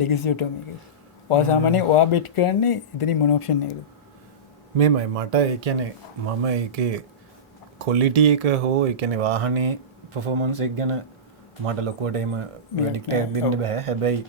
Legacy Automakers. ඔයා සාමාන්‍යයෙන් ඔයා බෙට් කරන්නේ ඉතින් මොන ඔප්ෂන් එකද? මේමයි මට ඒ කියන්නේ මම ඒකේ ක්වොලිටි එක හෝ ඒ කියන්නේ වාහනේ පර්ෆෝමන්ස් එක ගැන මට ලොකුවට එහෙම ප්‍රෙඩික්ට් එකක් දෙන්න බෑ. හැබැයි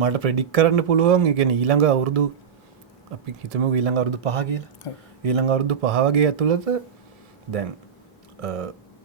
මට ප්‍රෙඩික්ට් කරන්න පුළුවන් ඒ කියන්නේ ඊළඟ අවුරුදු අපි හිතමු ඊළඟ අවුරුදු 5 කියලා. ඊළඟ අවුරුදු 5 වගේ ඇතුළත දැන්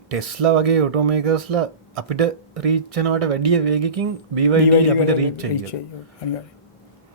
ටෙස්ලා වගේ ඔටෝමේකර්ස්ලා අපිට රීච් වෙනවට වැඩිය වේගකින් BYD අපිට රීච් වෙනවා.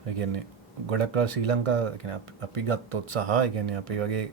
ඒ කියන්නේ ගොඩක් ශ්‍රී ලංකා කියන්නේ අපි ගත්තොත් සහ ඒ කියන්නේ අපි වගේ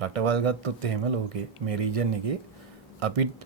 රටවල් ගත්තොත් එහෙම ලෝකේ මේ රීජන් එකේ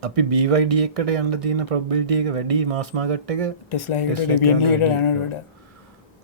අපි BYD එකට යන්න තියෙන probability එක වැඩි මාස් මාකට් එක Tesla එකට Rivian එකට යනවට වඩා.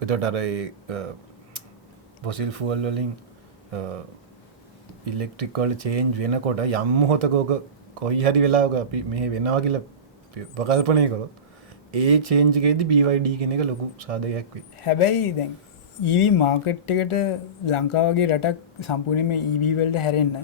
ඒකට අර fossil fuel වලින් ඉලෙක්ට්‍රික් වලට චේන්ජ් වෙනකොට යම් මොහොතක කොයි හරි වෙලාවක අපි මෙහෙ වෙනවා කියලා ප්‍රකල්පනය කළොත් ඒ චේන්ජ් එකේදී BYD කියන එක ලොකු සාධකයක් වෙයි. හැබැයි දැන් EV මාකට් එකට ලංකාව වගේ රටක් සම්පූර්ණයෙන්ම EV වලට හැරෙන්න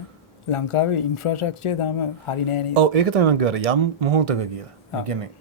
ලංකාවේ ඉන්ෆ්‍රාස්ට්‍රක්චර් තාම හරි නෑ නේද? ඔව් ඒක තමයි මම කියවර යම් මොහොතක කියලා. ඒ කියන්නේ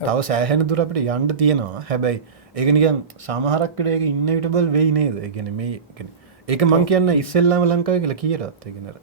තව සෑහෙන දුර අපිට යන්න තියෙනවා. හැබැයි ඒක නිකන් සමහරක් වෙලේ ඒක ඉන්එවිටබල් වෙයි නේද? ඒ කියන්නේ මේ කියන්නේ ඒක මම කියන්නේ ඉස්සෙල්ලාම ලංකාවේ කියලා කියලාත් ඒ කියන්නේ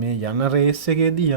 මේ යන රේස් එකේදී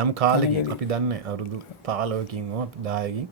යම් කාලෙකින් අපි දන්නේ අවුරුදු 15කින් හෝ 10කින්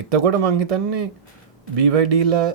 එතකොට මං හිතන්නේ BYD ලා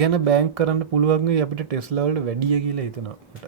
ගැන බෑන්ක් කරන්න පුළුවන් වෙයි අපිට ටෙස්ලා වලට වැඩිය කියලා හිතනවා මට.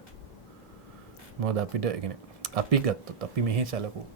මොකද අපිට ඒ කියන්නේ අපි ගත්තොත් අපි මෙහෙ සැලකුවා.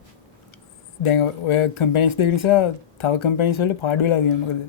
දැන් ඔය කම්පැනිස් දෙක නිසා තව කම්පැනිස් වලට පාඩු වෙලා තියෙනවා. මොකද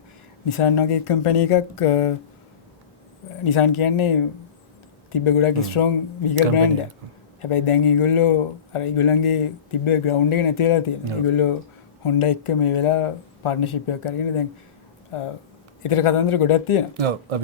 Nissan වගේ කම්පැනි එකක් Nissan කියන්නේ තිබ්බ ගොඩක් ස්ට්‍රෝං වීකල් බ්‍රෑන්ඩ් එකක්. හැබැයි දැන් ඒගොල්ලෝ අර ඒගොල්ලන්ගේ තිබ්බ ග්‍රවුන්ඩ් එක නැති වෙලා තියෙනවා. ඒගොල්ලෝ Honda එක්ක මේ වෙලාව පාර්ට්නර්ෂිප් එකක් කරගෙන දැන් ඊතර කතන්දර ගොඩක් තියෙනවා. ඔව්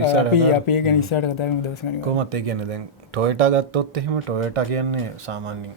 අපි ඒ ගැන ඉස්සරහට කතා කරමු දවස් ගණන්. කොහොමද ඒ කියන්නේ දැන් Toyota ගත්තොත් එහෙම Toyota කියන්නේ සාමාන්‍යයෙන්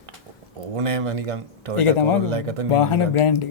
ඕනෑම නිකන් ඒක තමයි වාහන බ්‍රෑන්ඩ්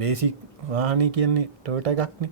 බේසික් වාහනය කියන්නේ ටොයට එකක්න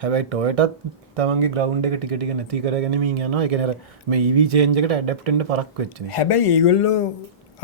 හැබයි ටොයටත් තමන්ගේ ග්‍රවන්් එක ටිකටික නැති කරගෙනමින් යනවා එකනර මේ ඒවී චේන්ජකට ඇඩප්ටෙන්ට පරක් වෙච්ච හැබැයි ඒගොල්ලෝ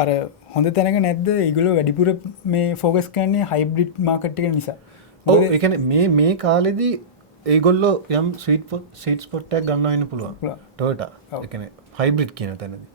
අර හොඳ තැනක නැද්ද ඒගොලෝ වැඩිපුර මේ ෆෝගස් කන්නේ හයිබ්‍රිඩ් මාකට්ටික නිසා එකන මේ කාලෙදී ඒගොල්ලෝ යම් සීට් ස්පොට්ටක් ගන්නවන්න පුළුවන් ටෝට එකන හයිබ්‍රිඩ් කියන තැනද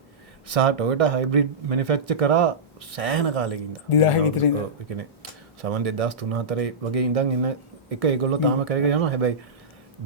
සාටෝට හයිබ්‍රිඩ් මනිෆෙක්ච කරා සෑහන කාලෙකින්ද දිදාහ විතර එකන සමන් 2003 වගේ ඉඳන් ඉන්න එක ඒගොල්ලො තාම කරක යන හැබැයි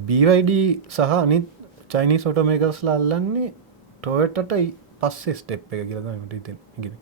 BYD සහ අනිත් චයිනී සොටමේකස්ලා අල්ලන්නේ ටොයටට පස්සේ ස්ටෙප් එක කියලද මට ගෙන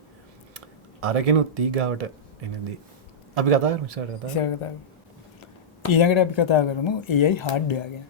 අරගෙනුත් තීගාවට එනදී අපි කතා මිසාට කතා ඊළඟට අපි කතා කරමු ඒයි හාඩ්ඩයාගෙන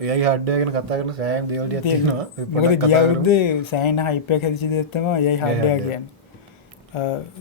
ඒ හඩ්ඩයගෙන කතා කරන සෑම් දේවල්ට තියෙනවා මොකද ගියවුද්ද සෑන හයිපය හැදිසි දෙත්තම යයි හඩ්ඩයා කියන්න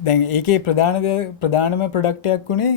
දැන් ඒකේ ප්‍රධානම ප්‍රඩක්ටයක් වුණේ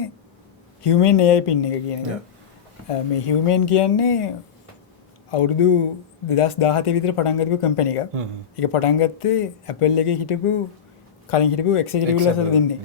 හිවමෙන් ඒයි පින්න එක කියන මේ හිවමෙන් කියන්නේ අවුරුදු 2017 විතර පටන්ගත්පු කම්පැනි එක එක පටන්ගත්තේ ඇපල් එක හිටපු කලින් හිටපු එක්සිකියුටිව් ලස දෙන්නේ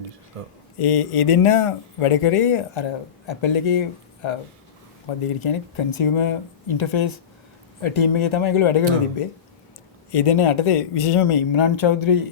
ඒ දෙන්න වැඩ කරේ අර ඇපල් එක වදකට කියන කන්සිවම ඉන්ටර්ෆේස් ටීම එක තමයි එකගල වැඩ කර තිබේ ඒ දෙන්න යටතේ විශේෂම මේ ඉම්රාන් චෞදරී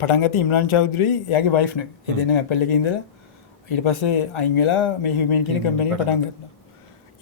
පටන්ගත ඉම්රාන් චෞදරී යාගේ වයිෆ්න ඒ දෙන්න ඇපල් එක ඉඳලා ඊට පස්සේ අයින් වෙලා මේ හිවමෙන් කියන කම්පැනි පටන් ගත්තා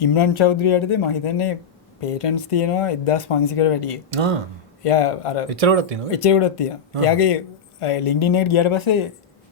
ඉම්රාන් චෞදරී යටතේ මම හිතන්නේ පේටන්ට්ස් තියෙනවා 1500කට වැඩිය එයා අර එච්චරවලත් තියෙනවා එච්චරවලත් තියෙනවා එයාගේ ලින්ක්ඩින් එකට ගියාට පස්සේ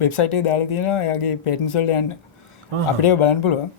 වෙබ්සයිට් එකේ දාලා තියෙනවා එයාගේ පේටන්ට්ස් වලට යන්න අපිට ඒක බලන්න පුළුවන්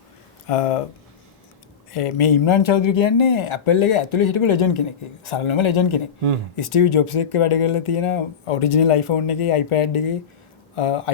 මේ ඉම්රාන් චෞදරි කියන්නේ ඇපල් එක ඇතුළේ හිටපු ලෙජන්ඩ් කෙනෙක් සරලම ලෙජන්ඩ් කෙනෙක් ස්ටීව් ජොබ්ස් එක්ක වැඩ කරලා තියෙන ඔරිජිනල් iPhone එකේ iPad එකේ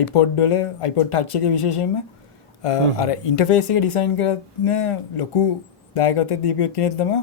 iPod වල iPod touch එකේ විශේෂයෙන්ම අර ඉන්ටර්ෆේස් එක ඩිසයින් කරන ලොකු දායකත්වයක් දීපු කෙනෙක් තමයි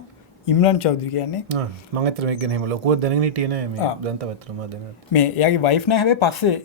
ඉම්රාන් චෞදරි කියන්නේ මම අතර මේක ගැන එහෙම ලොකුව දැනගෙන හිටියේ නෑ මේ දැන් තවත් මම දැනගත්තා මේ එයාගේ වයිෆ් නෑ හැබැයි පස්සේ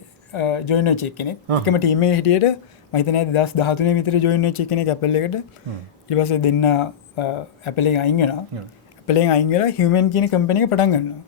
ජොයින් වෙච්ච කෙනෙක් එකම ටීම් එකේ හිටියට මම හිතන්නේ 2013 විතර ජොයින් වෙච්ච කෙනෙක් ඇපල් එකට ඊට පස්සේ දෙන්න ඇපල් එකෙන් අයින් වෙනවා ඇපල් එකෙන් අයින් වෙලා හියුමන් කියන කම්පැනි එක පටන් ගන්නවා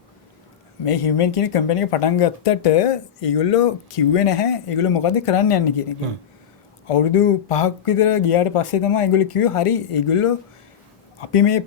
මේ හියුමන් කියන කම්පැනි එක පටන් ගත්තට ඒගොල්ලෝ කිව්වේ නැහැ ඒගොල්ලෝ මොකද කරන්න යන්නේ කියන එක අවුරුදු 5ක් විතර ගියාට පස්සේ තමයි ඒගොල්ලෝ කිව්වේ හරි ඒගොල්ලෝ අපි මේ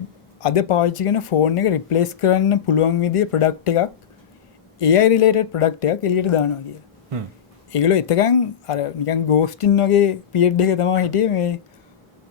අද පාවිච්චි කරන ෆෝන් එක රිප්ලේස් කරන්න පුළුවන් විදිහේ ප්‍රොඩක්ට් එකක් AI රිලේටඩ් ප්‍රොඩක්ට් එකක් එළියට දානවා කියලා. ඒගොල්ලෝ එතකන් අර නිකන් ගෝස්ටින් වගේ පීරියඩ් එක තමයි හිටියේ මේ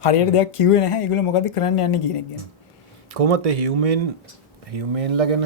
හරියට දෙයක් කිව්වේ නැහැ ඒගොල්ලෝ මොකද කරන්න යන්නේ කියන එක ගැන. කොහොමද හියුමන්ලා ගැන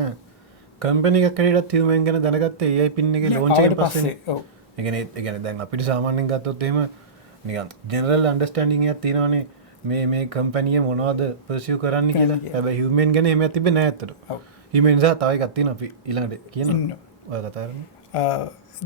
කම්පැනි එකක් කඩේටත් හියුමන් ගැන දැනගත්තේ AI පින් එකේ ලොන්ච් එකට පස්සේ. ඔව්. ඒ කියන්නේ දැන් අපිට සාමාන්‍යයෙන් ගත්තොත් එහෙම නිකන් ජෙනරල් අන්ඩර්ස්ටෑන්ඩින් එකක් තියෙනවානේ මේ කම්පැනිය මොනවද පර්සිව් කරන්න කියලා. හැබැයි හියුමන් ගැන එහෙම තිබ්බේ නැහැ අතට. ඔව්. හියුමන් නිසා තව එකක් තියෙනවා අපි ඊළඟට කියනවා. ඔය කතා කරමු.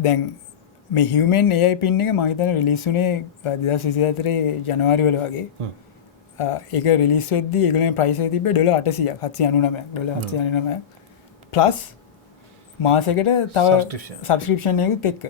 දැන් මේ හියුමන් AI පින් එක මම හිතන්නේ රිලීස් වුණේ 2024 ජනවාරි වල වගේ. ඒක රිලීස් වෙද්දී ඒගොල්ලෝ ප්‍රයිස් එක තිබ්බේ $800ක් 799ක් $799 ප්ලස් මාසෙකට තව සබ්ස්ක්‍රිප්ෂන් එකකුත් එක්ක.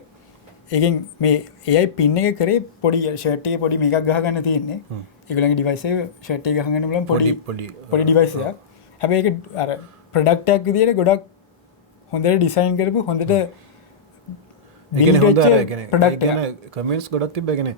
ඒකෙන් මේ AI පින් එක කරේ පොඩි ෂර්ට් එකේ පොඩි මේකක් ගහගන්න තියෙන්නේ. ඒගොල්ලන්ගේ ඩිවයිස් එක ෂර්ට් එක ගහගන්න බලන් පොඩි ඩිවයිස් එකක්. හැබැයි ඒක අර ප්‍රොඩක්ට් එකක් විදියට ගොඩක් හොඳට ඩිසයින් කරපු හොඳට ඉගෙන හොඳ ප්‍රොඩක්ට් එක කමෙන්ට්ස් ගොඩක් තිබ්බා කියන්නේ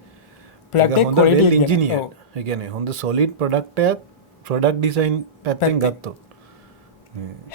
ප්‍රොඩක්ට් එක ක්වොලිටි ඉන්ජිනියර්. ඒ කියන්නේ හොඳ සොලිඩ් ප්‍රොඩක්ට් එකක් ප්‍රොඩක්ට් ඩිසයින් පැත්තෙන් ගත්තොත්.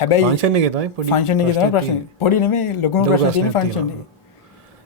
හැබැයි ෆන්ක්ෂන් එකේ තමයි ෆන්ක්ෂන් එකේ තමයි ප්‍රශ්නේ. පොඩි නෙමෙයි ලොකුම ප්‍රශ්නේ තියෙන ෆන්ක්ෂන් එකේ.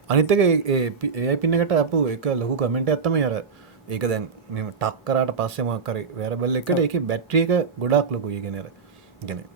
අනිත් එක AI පින් එකට අපු එක ලොකු කමෙන්ට් එකක් තමයි අර ඒක දැන් මෙහෙම ටක් කරාට පස්සේ මොකක් හරි වෙරබල් එකට ඒකේ බැටරි එක ගොඩාක් ලොකුයි. ඒ කියන්නේ අර කියන්නේ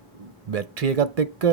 බැටරි එකත් එක්ක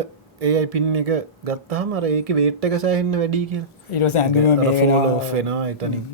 AI පින් එක ගත්තාම අර ඒකේ weight එක සෑහෙන්න වැඩි කියලා. ඊට පස්සේ ඇඳුම මේ fall off වෙනවා එතනින්.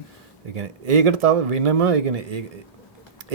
ඒ කියන්නේ ඒකට තව වෙනම ඒ කියන්නේ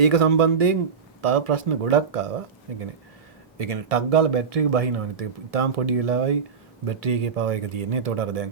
ඒක සම්බන්ධයෙන් තව ප්‍රශ්න ගොඩක් ආවා. ඒ කියන්නේ ටක් ගාලා බැටරි එක බහිනවනේ. ඒක ඉතාලම පොඩි වෙලාවයි බැටරි එකේ පවර් එක තියෙන්නේ. ඒතකොට අර දැන්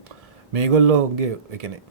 මේගොල්ලෝගේ ඒ කියන්නේ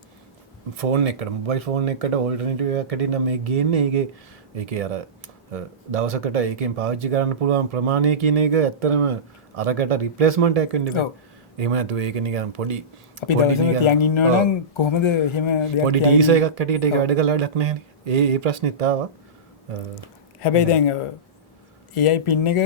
ෆෝන් එකට මොබයිල් ෆෝන් එකට ඕල්ටර්නේටිව් එකකට නම් මේ ගේන්නේ ඒකේ අර දවසකට ඒකෙන් පාවිච්චි කරන්න පුළුවන් ප්‍රමාණය කියන එක ඇත්තටම අරකට රිප්ලේස්මන්ට් එකක් වෙන්න බෑ. එහෙම නැතුව ඒක නිකන් පොඩි අපි දවසම තියන් ඉන්නවා නම් කොහොමද එහෙම දෙයක් පොඩි ටීසර් එකක් හැටියට ඒක වැඩ කළා වැඩක් නැහැ නේ. ඒ ප්‍රශ්නෙත් ආවා. හැබැයි දැන් AI පින් එක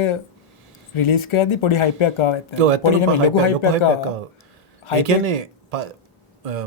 රිලීස් කරද්දි පොඩි හයිප් එකක් ආවා ඇත්ත. පොඩි ලොකු හයිප් එකක් ආවා. ඒ කියන්නේ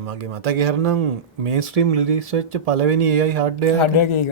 මගේ මතක හරනම් මේ ස්ට්‍රීම් ලිරිස්වෙච්ච පලවෙනි ඒයි හඩ්ඩ හඩක එක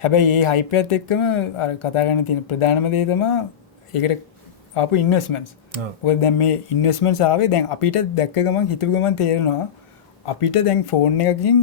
හැබැයි ඒ හයිපයත් එක්කම කතාගන්න තියෙන ප්‍රධානම දේ තමා ඒකට ආපු ඉන්වස්මන්ස් ඔ දැම් මේ ඉන්වස්මන් සාවේ දැන් අපිට දැක්ක ගමන් හිතපු ගමන් තේරෙනවා අපිට දැන් ෆෝන් එකකින්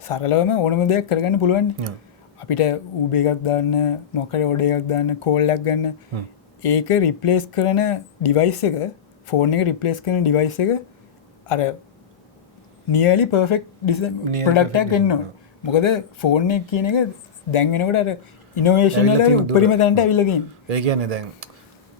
සරලවම ඕනම දෙයක් කරගන්න පුළුවන් අපිට ඌබේ එකක් දාන්න මොකට ඔඩ එකක් දාන්න කෝල්ලක් ගන්න ඒක රිප්ලේස් කරන ඩිවයිස් එක ෆෝන් එක රිප්ලේස් කරන ඩිවයිස් එක අර නියලි පර්ෆෙක්් ප්‍රඩක්ටක් එන්නවා මොකද ෆෝන් එක කියන එක දැන්ගෙනකට අර ඉනෝවේෂන්ල උපරිම තැන්ට ඇවිල්ලදින් ඒ කියන්නේ දැන්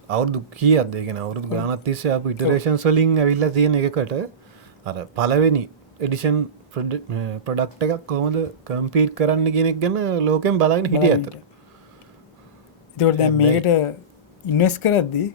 අවුදු කිය අදගෙන අවුරුදු ගානත් තිස්ස අප ඉටරේෂන් සොලින් ඇවිල්ල තියෙන එකකට අර පලවෙනි එඩිෂන් ප්‍රඩක්් එකක් කොමද කම්පීට් කරන්න ගෙනෙක් ගැන ලෝකෙන් බලගෙන හිටිය ඇතර එතවට දැන් මේකට ඉන්වස් කරද්දී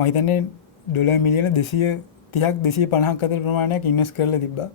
මහිතන්නේ ඩොල මිලියන 230-250 අතර ප්‍රමාණයක් ඉන්වස් කරලා තිබ්බා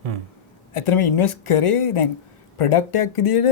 ඇතරම ඉන්වස් කරේ දැන් ප්‍රඩක්ටයක් විදියට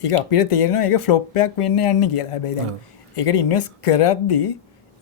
එක අපිට තේරෙනවා එක ෆ්ලොප්පයක් වෙන්න යන්න කියලා හැබැයි දැන් එකට ඉන්වස් කරද්දී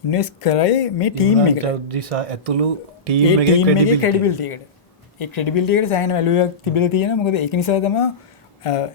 ඉන්වස් කරයි මේ ටීම් එකට දිසා ඇතුළු ක්‍රඩිබිල්ටිකට ඒ ක්‍රඩිබිල්ටියට සෑහන වැලුවක් තිබිල තියෙන මොකද එක නිසා තම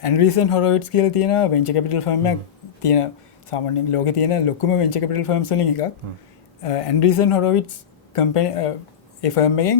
ඇන්රිසන් හොරවිටස් කියල තියෙන වෙන්ච කපිටල් ෆර්මයක් තියෙන සාමාන්‍යෙන් ලෝක තියෙන ලොකුම වෙන්ච කපිටල් ෆර්ම්සල එකක් ඇන්රිසන් හොරවිටස් කම්පන ෆර්ම් එකෙන්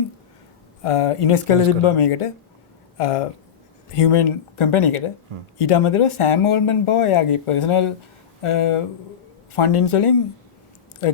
ඉනස් කල තිබ්බා මේකට හිමන් කම්පැනි එකට ඊට අමතර සෑමෝල්මන් පව යාගේ පර්සනල් ෆන්ඩින්සලින්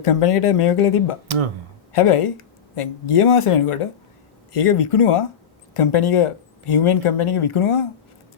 කම්පැනිකට මේ කළ තිබ්බා හැබැයි ගිය මාස වෙනකොට ඒක විකුණවා කම්පැනික හිමන් කම්පැනික විකුණවා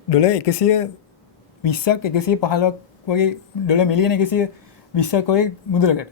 ඩොල 120-115 වගේ ඩොල මිලියන 120 ඔය මුදලකට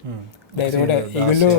දැයිට ඒගොල්ලෝ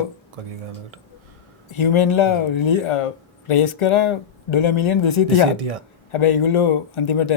හිමන්ලා රේස් කර ඩොල මිලියන් 230 හැබැයි ඉගුල්ලෝ අන්තිමට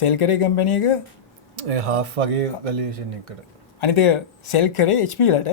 සෙල් කරේ කම්පැනිය එක හා වගේ වැලේෂන් එකට අනිත සෙල් කරේ HPලට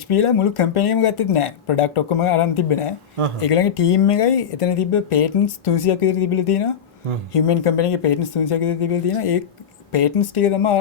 HPලා මුළු කම්පැනියම ගත්තත් නෑ ප්‍රඩක්් ඔක්කම අරන් තිබෙන එකලගේ ටීම් එකයි එතන තිබ පේටන්ස් 300ක් විතර තිබිල තියෙන හිමන් කම්පැනිගේ පේටන්ස් 300ක් විතර තිබිල තියෙන ඒ පේටන්ස් ටික තමයි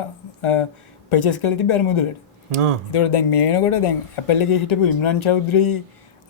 පර්චේස් කරලා තිබ්බ අර මුදලට ඒතකොට දැන් මේ වෙනකොට දැන් Apple එකේ හිටපු ඉම්රාන් චෞධරි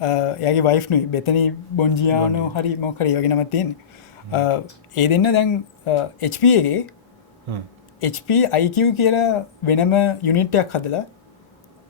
එයාගේ වයිෆ් නුයි බෙතනි බොන්ජියානෝ හරි මොකක් හරි වගේ නමක් තියෙන්නේ ඒ දෙන්න දැන් HP එකේ HP IQ කියලා වෙනම යුනිට්යක් හදලා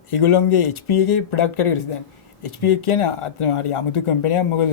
ඒගොල්ලොන්ගේ HP එකේ ප්‍රොඩක්ට් කැටගරිස් දැන් HP එක කියන අතන හරි අමුතු කම්පැනියක් මොකද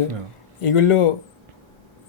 ඒගොල්ලෝ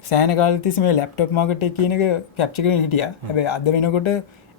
සෑහෙන කාලෙක තිස්සේ මේ ලැප්ටොප් මාකට් එක කියන එක කැප්චර් කරගෙන හිටියා. හැබැයි අද වෙනකොට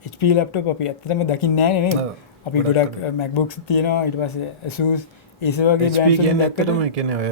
HP ලැප්ටොප් අපි ඇත්තටම දකින්නේ නැහැ නේද? අපි ගොඩක් MacBooks තියෙනවා ඊට පස්සේ Asus ඒ වගේ HP කියන්නේ ඇත්තටම කියන්නේ ඔය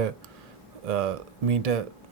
මීට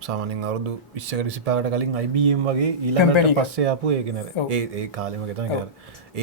සාමාන්‍යයෙන් අවුරුදු 20කට 25කට කලින් IBM වගේ ඊළඟට පස්සේ ආපු ඒ කියන්නේ ඒ කාලෙම තමයි කියලා.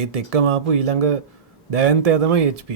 ඒත් එක්කම ආපු ඊළඟ දැවැන්තය තමයි HP.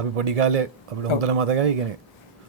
අපි පොඩි කාලේ අපිට හොඳට මතකයි කියන්නේ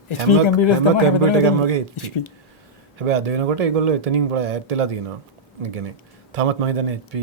HP කම්පියුටර්ස් තමයි කම්පියුටර් එකක් වගේ HP. හැබැයි අද වෙනකොට ඒගොල්ලෝ එතනින් පොඩ ඈත් වෙලා තියෙනවා. ඒ කියන්නේ තාමත් මම හිතන්නේ HP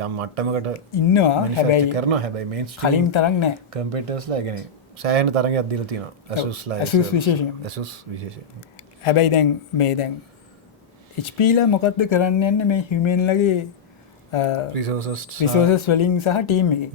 යම් මට්ටමකට ඉන්නවා. හැබැයි කරනවා. හැබැයි මේන් කලින් තරම් නෑ. කම්පියුටර්ස්ලා ඒ කියන්නේ සෑහෙන තරගයක් දීලා තියෙනවා. Asus විශේෂයෙන්. Asus විශේෂයෙන්. හැබැයි දැන් මේ දැන් HPලා මොකක්ද කරන්න යන්නේ මේ හියුමන්ලගේ රිසෝසස් වලින් සහ ටීම් එකේ.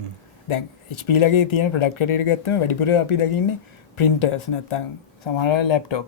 දැන් HPලගේ තියෙන ප්‍රොඩක්ට් කැටගරි ගත්තම වැඩිපුර අපි දකින්නේ printers නැත්නම් සමහර ලැප්ටොප්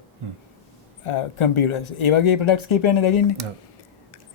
කම්පියුටර්ස් ඒ වගේ ප්‍රොඩක්ට්ස් කීපයක්නේ දකින්නේ.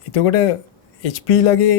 එතකොට HPලගේ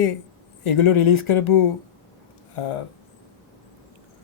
ඒගොල්ලෝ රිලීස් කරපු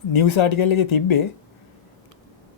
නිවුස් ආටිකල් එකේ තිබ්බේ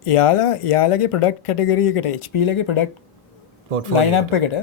එයාලගේ ප්‍රොඩක්ට් කැටගරි එකට HPලගේ ප්‍රොඩක්ට් ලයිනප් එකට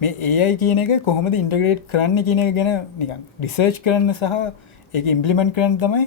මේ AI කියන එක කොහොමද ඉන්ටග්‍රේට් කරන්න කියන එක ගැන නිකන් රිසර්ච් කරන්න සහ ඒක ඉම්ප්ලිමන්ට් කරන්න තමයි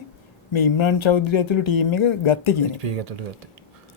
මේ ඉම්රාන් චෞධරි ඇතුළු ටීම් එක ගත්තේ කියන එක. HP එකට ගත්තේ.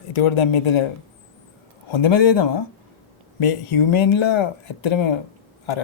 ඒකෝට දැන් මෙතන හොඳම දේ තමයි මේ හියුමන්ලා ඇත්තටම අර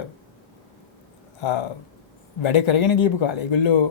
වැඩ කරගෙන ගියපු කාලේ ඒගොල්ලෝ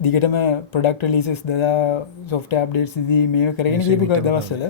දිගටම ප්‍රොඩක්ට් රිලීසස් දලා සොෆ්ට්වෙයාර් අප්ඩේට්ස් දී මේව කරගෙන ගියපු දවස්වල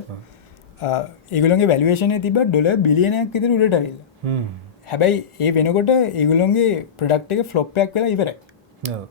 ඒගොල්ලොන්ගේ වැලුවේෂන් එක තිබ්බ ඩොලර් බිලියනයක් විතර උඩට ඇවිල්ලා. හැබැයි ඒ වෙනකොට ඒගොල්ලොන්ගේ ප්‍රොඩක්ට් එක ෆ්ලොප් එකක් වෙලා ඉවරයි. ඔව්.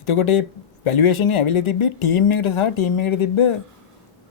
එතකොට ඒ වැලුවේෂන් එක ඇවිල්ලා තිබ්බේ ටීම් එකට සහ ටීම් එකට තිබ්බ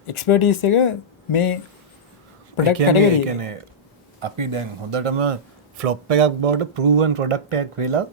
එක්ස්පර්ටීස් එක මේ ප්‍රොඩක්ට් කැටගරි කියන්නේ අපි දැන් හොඳටම ෆ්ලොප් එකක් බවට ප්‍රූවන් ප්‍රොඩක්ට් එකක් වෙලා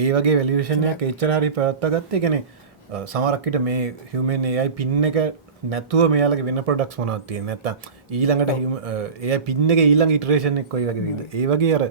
ඒ වගේ වැලියේෂන් එකක් එච්චර හරි පැවත්වා ගත්තේ. කියන්නේ සමහරක් විට මේ හියුමන් AI පින් එක නැතුව මෙයාලගේ වෙන ප්‍රොඩක්ස් මොනවද තියෙන්නේ නැත්තම් ඊළඟට ඒ පින් එක ඊළඟ ඉටරේෂන් එක කොයි වගේද ඒ වගේ අර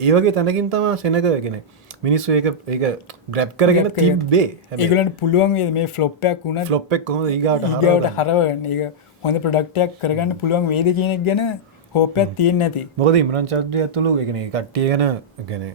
ඒ වගේ තැනකින් තමයි සෙනග කියන්නේ මිනිස්සු ඒක ග්‍රැබ් කරගෙන තිබ්බේ ඒගොල්ලන්ට පුළුවන් වේද මේ ෆ්ලොප් එකක් වුණා ෆ්ලොප් එක කොහොමද ඊගාවට හරවගන්න ඒක හොඳ ප්‍රොඩක්ට් එකක් කරගන්න පුළුවන් වේද කියන එක ගැන හෝපයක් තියෙන්නේ නැති මොකද ඉම්රාන් චෞධරිය ඇතුළු ඒ කියන්නේ කට්ටිය ගැන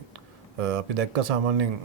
අපි දැක්ක සාමාන්‍යයෙන්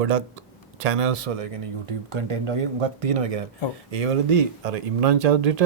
ගොඩක් චැනල්ස් වල ඒ කියන්නේ YouTube කන්ටෙන්ට් වගේ උගක් තියෙනවා කියන්නේ ඒ වලදී අර ඉම්රාන් චෞධරියට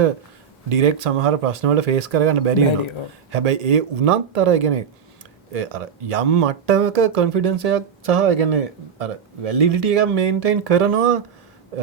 ඩිරෙක්ට් සමහර ප්‍රශ්න වල ෆේස් කරගන්න බැරි වෙනවා හැබැයි ඒ උනත් අර ඒ කියන්නේ අර යම් මට්ටමක කොන්ෆිඩන්ස් එකක් සහ ඒ කියන්නේ අර වැලිඩිටි එකක් මේන්ටේන් කරනවා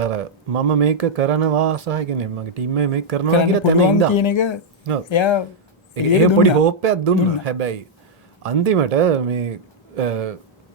අර මම මේක කරනවා සහ ඒ කියන්නේ මගේ ටීම් එක මේක කරනවා කියන තැන ඉඳන් කියන එක එයා ඒ පොඩි හෝපයක් දුන්නා හැබැයි අන්තිමට මේ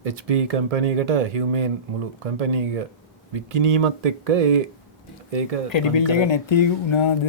HP කම්පැනි එකට හියුමන් මුළු කම්පැනි එක විකිණීමත් එක්ක ඒක ක්‍රෙඩිබිලිටි එක නැති වුණාද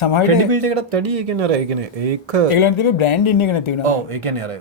සමහර ක්‍රෙඩිබිලිටි එකටත් වැඩි ඒ කියන්නේ අර ඒ කියන්නේ ඒක ඒගොල්ලන් තිබ්බේ බ්‍රෑන්ඩින් එක නැති වුණා ඔව් ඒ කියන්නේ අර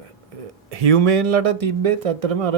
හියුමන්ලට තිබ්බෙත් ඇත්තටම අර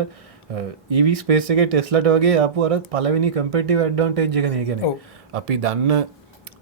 EV ස්පේස් එකේ ටෙස්ලාට වගේ ආපු අර පළවෙනි කම්පිටිටිව් ඇඩ්වාන්ටේජ් එක නේ කියන්නේ අපි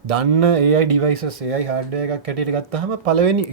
දන්න AI ඩිවයිසස් AI හાર્ඩ්වෙයාර් එකක් හැටියට ගත්තාම පළවෙනි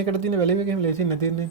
එකට තියෙන වැලියු එක එහෙම ලේසියෙන් නැති වෙන්නේ.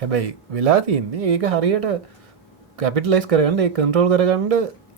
හැබැයි වෙලා තියෙන්නේ ඒක හරියට කැපිටලයිස් කරගන්න ඒක කන්ට්‍රෝල් කරගන්න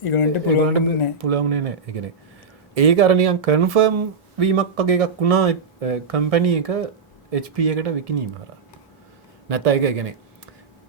ඒගොල්ලන්ට පුළුවන්නේ නැහැ. ඒ කියන්නේ ඒක අර නිකන් කන්ෆර්ම් වීමක් වගේ එකක් වුණා කම්පැනි එක HP එකට විකිණීම හරහා. නැත්නම් ඒක කියන්නේ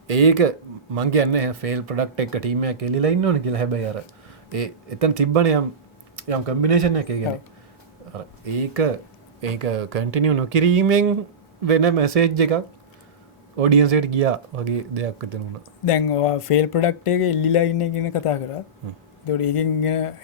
ඒක මං කියන්නේ ෆේල් ප්‍රොඩක්ට් එක ටීම් එකක් එලිලා ඉන්න ඕනේ කියලා. හැබැයි අර එතන තිබ්බනේ යම් කම්බිනේෂන් එකක් ඒ කියන්නේ අර ඒක කන්ටිනියු නොකිරීමෙන් වෙන මැසේජ් එකක් ඔඩියන්ස් එකට ගියා වගේ දෙයක් එතන වුණා. දැන් ඔයා ෆේල් ප්‍රොඩක්ට් එක එල්ලිලා ඉන්නේ කියන කතා කරා. ඒතකොට ඒකෙන්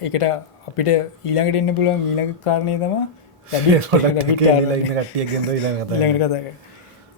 ඒකට අපිට ඊළඟට එන්න පුළුවන් ඊළඟ කාරණේ තමයි රැබිට් ප්‍රොඩක්ට් එක එල්ලිලා ඉන්න කට්ටියක් ගෙන්ද ඊළඟ කතා කරා.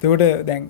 ඒතකොට දැන්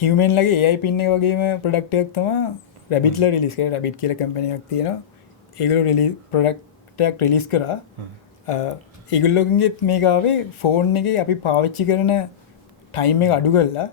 හියුමන් ලගේ AI පින් එක වගේම ප්‍රොඩක්ට් එකක් තමයි රැබිට්ලා රිලීස් කරේ. රැබිට් කියලා කම්පැනි එකක් තියෙනවා. ඒගොල්ලෝ රිලීස් ප්‍රොඩක්ට් එකක් රිලීස් කරා. ඒගොල්ලෝගේ මේක ආවේ ෆෝන් එකේ අපි පාවිච්චි කරන ටයිම් එක අඩු කරලා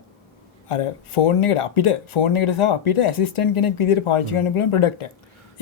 අර ෆෝන් එකට අපිට ෆෝන් එකට සහ අපිට ඇසිස්ටන්ට් කෙනෙක් විදිහට පාවිච්චි කරන්න පුළුවන් ප්‍රොඩක්ට් එකක්.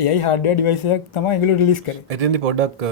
AI හાર્ඩ්වෙයාර් ඩිවයිස් එකක් තමයි ඒගොල්ලෝ රිලීස් කරේ. එතෙන්දි පොඩ්ඩක්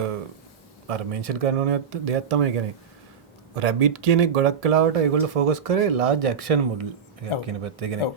අර මෙන්ෂන් කරන්න ඕනේ දෙයක් තමයි කියන්නේ රැබිට් කියන එක ගොඩක් කලාවට ඒගොල්ලෝ ફોකස් කරේ large action model එකක් කියන පැත්තේ. ඒ කියන්නේ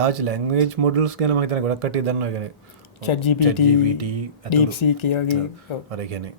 large language models ගැන මම හිතන්නේ ගොඩක් කට්ටිය දන්නවා. ඒ කියන්නේ ChatGPT, DeepSeek වගේ අර කියන්නේ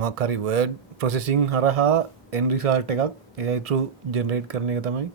මොකක් හරි word processing හරහා end result එකක් AI through generate කරන එක තමයි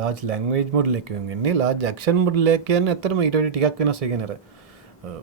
large language model එකෙන් වෙන්නේ. large action model එක කියන්නේ ඇත්තටම ඊට වඩා ටිකක් වෙනස්. ඒ කියන්නේ අර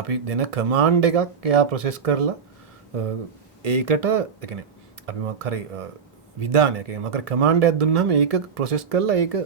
අපි දෙන command එකක් එයා process කරලා ඒකට ඒ කියන්නේ අපි මොකක් හරි විධානයක් ඒ මොකක් හරි command එකක් දුන්නාම ඒක process කරලා ඒක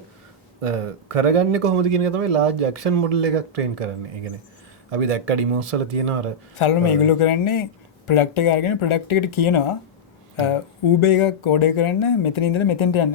කරගන්නේ කොහොමද කියන එක තමයි large action model එකක් train කරන්නේ. ඒ කියන්නේ අපි දැක්ක demos වල තියෙන අර සල්ලම ඒගොල්ලෝ කරන්නේ ප්‍රොඩක්ට් එක අරගෙන ප්‍රොඩක්ට් එකට කියනවා Uber එකක් ඕඩර් කරන්න මෙතන ඉඳලා මෙතෙන්ට යන්න.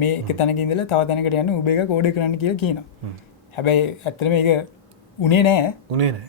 මේ එක තැනක ඉඳලා තව තැනකට යන්න Uber එකක් ඕඩර් කරන්න කියලා කියනවා. හැබැයි ඇත්තටම ඒක උනේ නැහැ.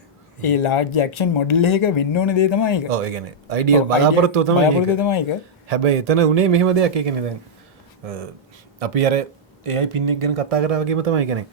ඒ large action model එක වෙන්න ඕන දේ තමයි ඒක. ඔව් ඒ කියන්නේ ideal බලාපොරොත්තුව තමයි ඒක. හැබැයි එතන උනේ මෙහෙම දෙයක්. ඒ කියන්නේ දැන් අපි අර AI පින් එක ගැන කතා කරා වගේම තමයි. ඒ කියන්නේ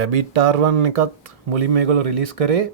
Rabbit R1 එකත් මුලින්ම මේගොල්ලෝ රිලීස් කරේ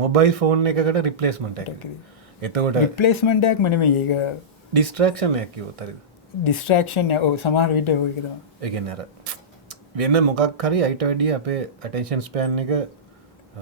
මොබයිල් ෆෝන් එකකට රිප්ලේස්මන්ට් එකක්. එතකොට රිප්ලේස්මන්ට් එකක් නෙමෙයි ඒක ඩිස්ට්‍රැක්ෂන් එකක් කිව්වොත් හරිද? ඩිස්ට්‍රැක්ෂන් ඔව් සමහර විට ඔය එක තමයි. ඒ කියන්නේ අර වෙන මොකක් හරි අයිට වැඩිය අපේ attention span එක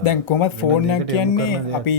දැන් කොහොමද ෆෝන් එක කියන්නේ අපි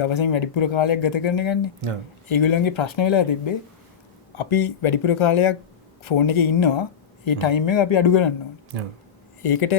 දවසෙන් වැඩිපුර කාලයක් ගත කරන ගන්නේ. ඒගොල්ලන්ගේ ප්‍රශ්න වෙලා තිබ්බේ අපි වැඩිපුර කාලයක් ෆෝන් එකේ ඉන්නවා. ඒ ටයිම් එක අපි අඩු කරන්න ඕනේ. ඒකට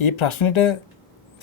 ඒ ප්‍රශ්නෙට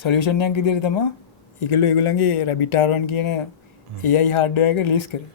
සොලියුෂන් එකක් විදිහට තමයි ඒගොල්ලන්ගේ Rabbit R1 කියන AI හાર્ඩ්වෙයාර් එක රිලීස් කරේ.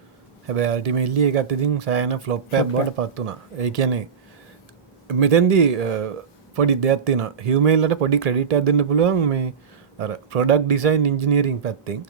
හැබැයි අල්ටිමේට්ලි ඒකත් ඉතින් සෑහෙන ෆ්ලොප් එකක් බවට පත් වුණා. ඒ කියන්නේ මෙතෙන්දී පොඩි දෙයක් තියෙනවා. හියුමන්ලට පොඩි ක්‍රෙඩිට් එකක් දෙන්න පුළුවන් මේ අර ප්‍රොඩක්ට් ඩිසයින් ඉන්ජිනියරින් පැත්තෙන්.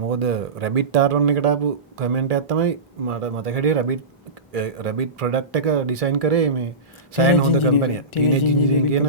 මොකද Rabbit R1 එකට ආපු කමෙන්ට් එකක් තමයි මට මතක හිටියේ Rabbit ප්‍රොඩක්ට් එක ඩිසයින් කරේ මේ සෑහෙන හොඳ කම්පැනි. ටීනේජ් ඉන්ජිනියරින් කියන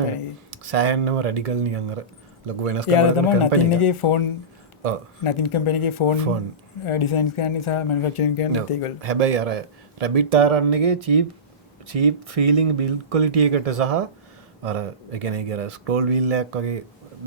සෑහෙනම රැඩිකල් නිකන් අර ලොකු වෙනස්කමක් තමයි නතින් එකේ ෆෝන් නතින් කම්පැනි එකේ ෆෝන් ඩිසයින් කරන්නේ සහ මැනුෆැක්චරින් කරන්නේ ඒගොල්ලෝ. හැබැයි අර Rabbit R1 එකේ චීප් ෆීලිං බිල්ඩ් ක්වොලිටි එකට සහ අර ඒ කියන්නේ ඒක ස්ක්‍රෝල් වීල් එකක් වගේ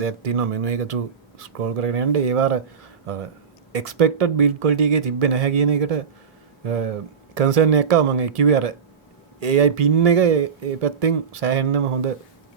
දෙයක් තියෙනවා මෙනු එක through ස්ක්‍රෝල් කරගෙන යන්න ඒවා අර එක්ස්පෙක්ටඩ් බිල්ඩ් ක්වොලිටි එකේ තිබ්බේ නැහැ කියන එකට කන්සර්න් එකක් ආවා. මම කිව්වේ අර AI පින් එක ඒ පැත්තෙන් සෑහෙන්නම හොඳ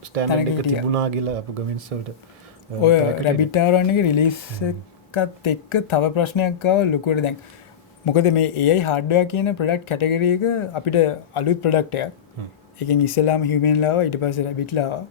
ස්ටෑන්ඩඩ් එක තිබුණා කියලා අපු කමෙන්ට්ස් වලට. ඔය රැබිට් ආර්1 එකේ රිලීස් එකත් එක්ක තව ප්‍රශ්නයක් ආවා ලොකුවට. දැන් මොකද මේ AI හાર્ඩ්වෙයාර් කියන ප්‍රොඩක්ට් කැටගරි එක අපිට අලුත් ප්‍රොඩක්ට් එකක්. ඒකෙන් ඉස්සෙල්ලාම හියුමන්ලා ආවා, ඊට පස්සේ රැබිට්ලා ආවා.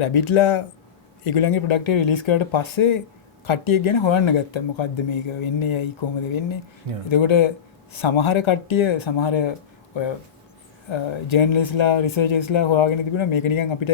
රැබිට්ලා ඒගොල්ලන්ගේ ප්‍රොඩක්ට් එක රිලීස් කරාට පස්සේ කට්ටිය ගැන හොයන්න ගත්තා. මොකද්ද මේක වෙන්නේ, ඇයි කොහොමද වෙන්නේ? එතකොට සමහර කට්ටිය සමහර ඔය ජර්නලිස්ට්ලා රිසර්චර්ස්ලා හොයාගෙන තිබුණා මේක නිකන් අපිට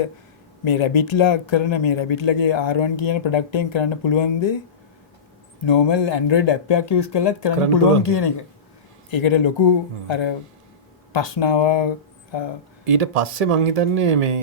මේ රැබිට්ලා කරන මේ රැබිට්ලගේ R1 කියන ප්‍රොඩක්ට් එකෙන් කරන්න පුළුවන් දේ normal Android app එකක් use කරලත් කරන්න පුළුවන් කියන එක. ඒකට ලොකු අර ප්‍රශ්නාව ඊට පස්සේ මං හිතන්නේ මේ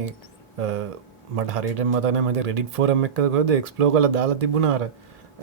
මට හරියට මතක නැහැ මම Reddit forum එකක කොහෙද explore කරලා දාලා තිබුණා අර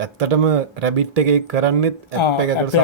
ඇත්තටම රැබිට් එකේ කරන්නෙත් ඇප් එකකට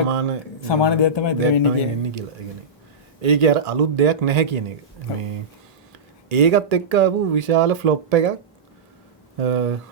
සමාන දෙයක් තමයි වෙන්නේ කියලා. ඒ කියන්නේ ඒක අර අලුත් දෙයක් නැහැ කියන එක. මේ ඒකත් එක්ක ආපු විශාල ෆ්ලොප් එකක්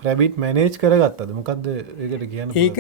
රැබිට් මැනේජ් කරගත්තද මොකක්ද ඒකට කියන්න? ඒක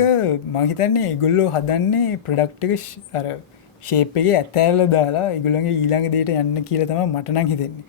මම හිතන්නේ ඒගොල්ලෝ හදන්නේ ප්‍රොඩක්ට් එක අර ෂේප් එකේ ඇතැල්ල දාලා ඒගොල්ලන්ගේ ඊළඟ දෙයට යන්න කියලා තමයි මට නම් හිතෙන්නේ.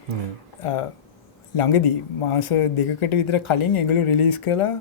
ළඟදී මාස 2කට විතර කලින් ඒගොල්ලෝ රිලීස් කළා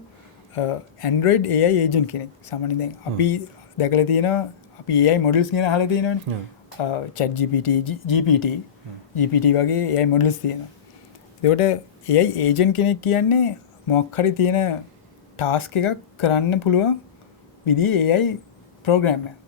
Android AI agent කෙනෙක්. සාමාන්‍යයෙන් දැන් අපි දැකලා තියෙනවා අපි AI models ගැන අහලා තියෙනවනේ. chat GPT වගේ AI models තියෙනවා. ඒකට AI agent කෙනෙක් කියන්නේ මොකක් හරි තියෙන ටාස්ක් එකක් කරන්න පුළුවන් විදිහේ AI ප්‍රෝග්‍රෑම් එකක්.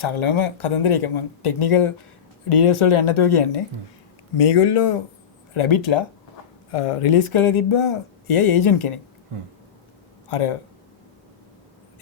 සරලවම කතන්දරයක මම ටෙක්නිකල් ඩීටේල්ස් වලට යන්න නැතුව කියන්නේ මේගොල්ලෝ රැබිට්ලා රිලීස් කරලා තිබ්බා AI agent කෙනෙක්. අර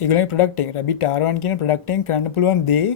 ඒගොල්ලන්ගේ ප්‍රොඩක්ට් එක රැබිට් R1 කියන ප්‍රොඩක්ට් එකෙන් කරන්න පුළුවන් දේ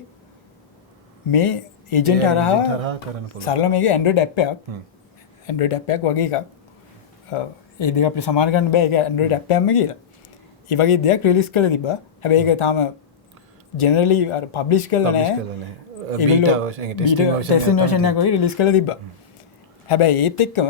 මේ ඒජන්ට් හරහා සරල මේක Android app එකක්. Android app එකක් වගේ එකක්. ඒ දෙක අපිට සමාන කරන්න බෑ. ඒක Android app එකක්ම කියලා. ඒ වගේ දෙයක් රිලීස් කරලා තිබ්බා. හැබැයි ඒක තාම ජෙනරලි අර පබ්ලිෂ් කරලා නැහැ. බීටා ටෙස්ටිං version එකක් වගේ රිලීස් කරලා තිබ්බා. හැබැයි ඒත් එක්කම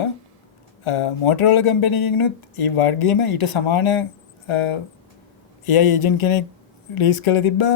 Motorola කම්පැනි එකකිනුත් ඒ වර්ගයේම ඊට සමාන AI agent කෙනෙක් රිලීස් කරලා තිබ්බා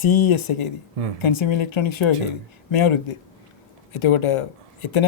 CES එකේදී. Consumer Electronics Show එකේදී. මේ අවුරුද්දේ. එතකොට එතන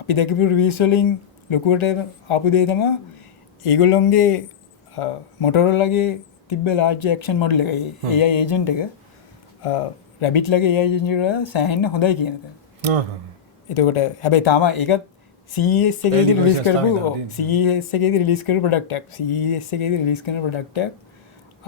අපි දැකපු රිවීස් වලින් ලොකුවට ආපු දේ තමයි ඒගොල්ලොන්ගේ Motorola-ගේ තිබ්බ large action model එක AI agent එක Rabbit-ලගේ AI agent එක සෑහෙන්න හොඳයි කියන එක. එතකොට හැබැයි තාම ඒකත් CES එකේදී රිලීස් කරපු CES එකේදී රිලීස් කරපු ප්‍රොඩක්ට් එකක්. CES එකේදී රිලීස් කරන ප්‍රොඩක්ට් එකක්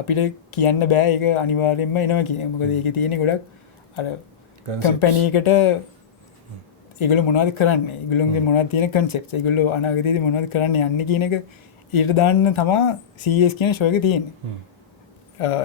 අපිට කියන්න බෑ ඒක අනිවාර්යෙන්ම එනවා කියන එක. මොකද ඒකේ තියෙන්නේ ගොඩක් අර කම්පැනි එකට ඒගොල්ලෝ මොනවද කරන්නේ? ඒගොල්ලෝගේ මොනවද තියෙන concepts? ඒගොල්ලෝ අනාගතයේදී මොනවද කරන්න යන්නේ කියන එක ඊට දාන්න තමයි CES කියන show එක තියෙන්නේ.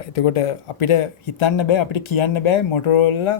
එතකොට අපිට හිතන්න බෑ අපිට කියන්න බෑ Motorola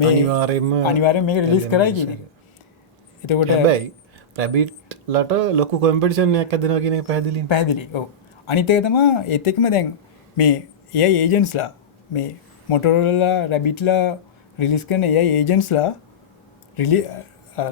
මේ අනිවාර්යෙන්ම මේක රිලීස් කරයි කියන එක. එතකොට හැබැයි රැබිට්ලට ලොකු කොම්පිටිෂන් එකක් හදනවා කියන එක පැහැදිලි. ඔව්. අනිත් එක තමයි ඒත් එක්කම දැන් මේ AI ඒජන්ට්ස්ලා මේ Motorola රැබිට්ලා රිලීස් කරන AI ඒජන්ට්ස්ලා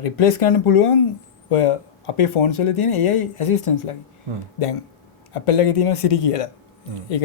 රිප්ලේස් කරන්න පුළුවන් ඔය අපේ ෆෝන්ස් වල තියෙන AI ඇසිස්ටන්ට්ස් ලාගේ. දැන් Apple එකේ තියෙන Siri කියලා. ඒක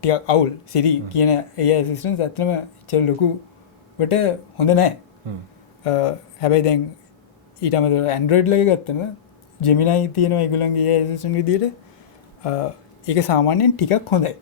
ටිකක් අවුල්. Siri කියන AI ඇසිස්ටන්ට්ස් ඇත්තම චර ලොකුවට හොඳ නැහැ. හැබැයි දැන් ඊට අමතරව Android ලගේ ගත්තම Gemini තියෙනවා ඒගොල්ලන්ගේ AI assistant විදියට. ඒක සාමාන්‍යයෙන් ටිකක් හොඳයි.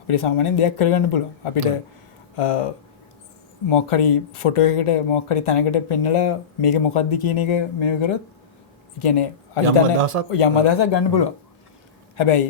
අපිට සාමාන්‍යයෙන් දෙයක් කරගන්න පුළුවන්. අපිට මොකක් හරි ෆොටෝ එකකට මොකක් හරි තැනකට පෙන්නලා මේක මොකක්ද කියන එක මේව කරොත් ඒ කියන්නේ යම් අදහසක් ගන්න පුළුවන්. හැබැයි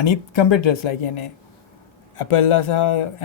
අනිත් කම්පියුටර්ස්ලා කියන්නේ Apple ලා සහ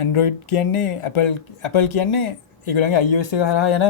Android කියන්නේ Apple කියන්නේ ඒගොල්ලන්ගේ iOS එක හරහා යන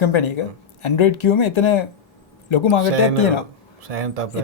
කම්පැනි එක. Android කිව්වම එතන ලොකු මාකට් එකක් තියෙනවා.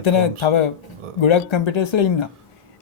එතන තව ගොඩක් කම්පියුටර්ස්ලා ඉන්නවා.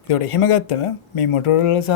ඒකට එහෙම ගත්තම මේ Motorola සහ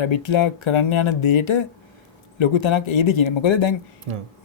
Rabbit-ලා කරන්න යන දෙයට ලොකු තැනක් එයිද කියන. මොකද දැන්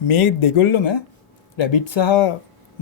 මේ දෙගොල්ලම Rabbit සහ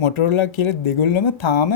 Motorola කියලා දෙගොල්ලම තාම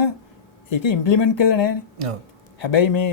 ඒක ඉම්ප්ලිමන්ට් කරලා නැහැනේ. හැබැයි මේ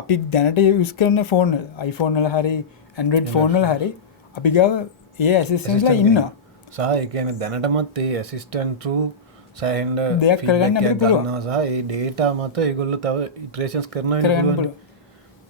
අපි දැනට යූස් කරන ෆෝන් වල iPhone වල හරි Android ෆෝන් වල හරි අපි ගාව ඒ ඇසිස්ටන්ට්ලා ඉන්නවා. සහ ඒ කියන්නේ දැනටමත් ඒ ඇසිස්ටන්ට් through සෑහෙන්ඩ දෙයක් කරගන්න අපිට පුළුවන්. ගන්නවා සහ ඒ ඩේටා මත ඒගොල්ලෝ තව ඉටරේෂන්ස් කරනවා කරගන්න පුළුවන්.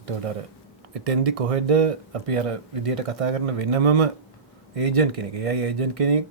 එතකොට අර එතෙන්දි කොහෙද අපි අර විදියට කතා කරන වෙනමම ඒජන්ට් කෙනෙක්. එයා ඒජන්ට් කෙනෙක්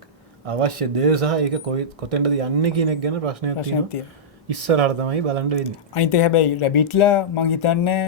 අවශ්‍ය දේ සහ ඒක කොතෙන්ද යන්නේ කියන එක ගැන ප්‍රශ්නයක් තියෙනවා. ඉස්සරහට තමයි බලන්න වෙන්නේ. අනිත් එක හැබැයි රැබිට්ලා මං හිතන්නේ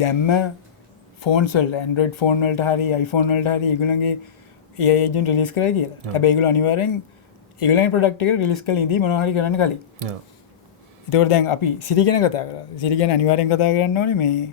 දැම්ම ෆෝන්ස් වල Android ෆෝන් වලට හරි iPhone වලට හරි ඒගොල්ලන්ගේ AI ඒජන්ට් රිලීස් කරයි කියලා. හැබැයි ඒගොල්ලෝ අනිවාර්යෙන් ඒගොල්ලන්ගේ ප්‍රොඩක්ට් එක රිලීස් කරලා ඉඳී මොනවා හරි කරන්න කලින්. ඔව්. ඒතකොට දැන් අපි Siri ගැන කතා කරා. Siri ගැන අනිවාර්යෙන් කතා කරන්න ඕනේ. මේ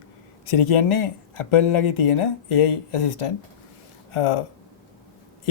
Siri කියන්නේ Apple ලගේ තියෙන AI assistant.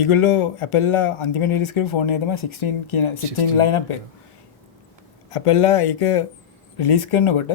ඒගොල්ලෝ Apple ලා අන්තිම රිලීස් කරපු ෆෝන් එක තමයි 16 කියන 16 lineup එක. Apple ලා ඒක රිලීස් කරනකොට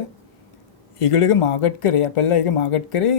ඒගොල්ලෝ ඒක මාකට් කරේ Apple ලා ඒක මාකට් කරේ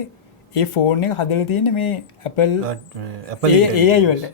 ඒ ෆෝන් එක හදලා තියෙන්නේ මේ Apple AI වල.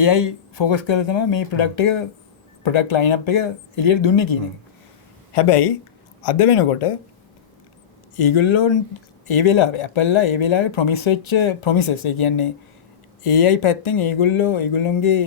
AI ෆෝකස් කරලා තමයි මේ ප්‍රොඩක්ට් ලයින්අප් එක එළියට දුන්නේ කියන එක. හැබැයි අද වෙනකොට ඒගොල්ලෝ ඒ වෙලාවේ Apple ලා ඒ වෙලාවේ ප්‍රොමිස් වෙච්ච ප්‍රොමිසස් ඒ කියන්නේ AI පැත්තෙන් ඒගොල්ලොන්ගේ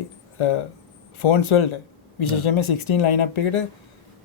ෆෝන්ස් වලට විශේෂයෙන්ම 16 ලයින්අප් එකට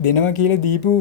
දෙනවා කියලා දීපු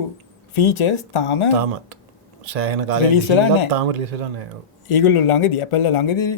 ෆීචර්ස් තාමත් සෑහෙන කාලයක් release වෙලා නැහැ. තාම රිලීස් වෙලා නැහැ. ඒගොල්ලෝ ළඟදී Apple ලා ළඟදී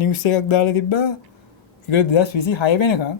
නිවුස් එකක් දාලා තිබ්බා ඒගොල්ලෝ 2026 වෙනකන්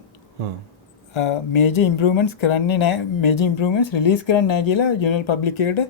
මේජර් ඉම්ප්‍රූව්මන්ට්ස් කරන්නේ නැහැ, මේජර් ඉම්ප්‍රූව්මන්ට්ස් රිලීස් කරන්නේ නැහැ කියලා ජර්නල් පබ්ලික් එකට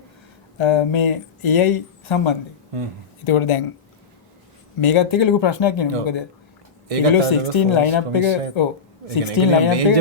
මේ AI සම්බන්ධයෙන්. ඒකෝට දැන් මේකත් එක්ක ලොකු ප්‍රශ්නයක් වෙනවා. මොකද ඒගොල්ලෝ 16 ලයින්අප් එක 16 ලයින්අප් එක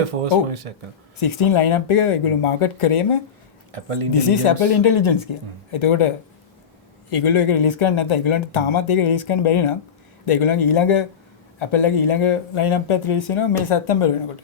16 ලයින්අප් එක ඒගොල්ලෝ market කරේම this is Apple intelligence කියලා. එතකොට ඒගොල්ලෝ ඒක රිලීස් කරන්නේ නැත්නම් ඒගොල්ලන්ට තාමත් ඒක රිලීස් කරන්න බැරි නම් දැන් ඒගොල්ලන්ගේ ඊළඟ Apple ලගේ ඊළඟ ලයින්අප් එකත් රිලීස් වෙනවා මේ සැප්තැම්බර් වෙනකොට.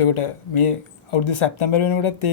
එතකොට මේ අවුරුදු සැප්තැම්බර් වෙනකොටත්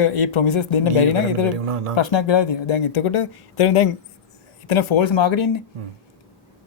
ඒ ප්‍රොමිසස් දෙන්න බැරි නම් ඒතර ප්‍රශ්නයක් වෙලා තියෙනවා. දැන් එතකොට එතන ෆෝල්ස් මාකටිං නේ.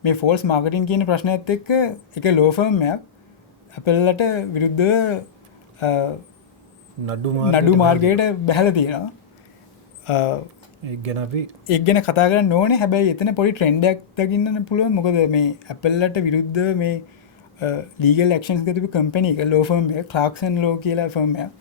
මේ ෆෝල්ස් මාකටිං කියන ප්‍රශ්නයත් එක්ක එක ලෝ ෆර්ම් එකක් Apple ලට විරුද්ධව නඩු මාර්ගයට බැහැලා තියෙනවා. ඒක ගැන කතා කරන්න ඕනේ. හැබැයි එතන පොඩි ට්‍රෙන්ඩ් එකක් දකින්න පුළුවන්. මොකද මේ Apple ලට විරුද්ධව මේ ලීගල් ඇක්ෂන්ස් ගත්ත කම්පැනි එක ලෝ ෆර්ම් එක ක්ලාක්සන් ලෝ කියලා ෆර්ම් එකක්.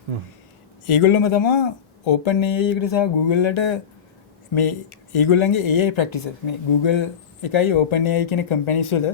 ඒගොල්ලොම තමයි OpenAI එකට සහ Google ලට මේ ඒගොල්ලන්ගේ AI practices මේ Google එකයි OpenAI කියන කම්පැනිස් වල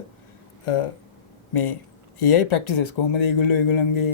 මේ AI practices කොහොමද ඒගොල්ලන්ගේ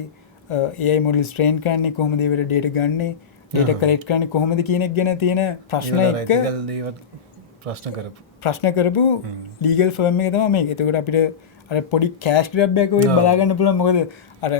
AI models train කරන්නේ, කොහොමද ඒවට data ගන්නේ, data collect කරන්නේ කොහොමද කියන එක ගැන තියෙන ප්‍රශ්න එක ප්‍රශ්න කරපු legal firm එක තමයි මේක. ඒකට අපිට අර පොඩි cash grab එකක් ඔය බලා ගන්න පුළුවන්. මොකද අර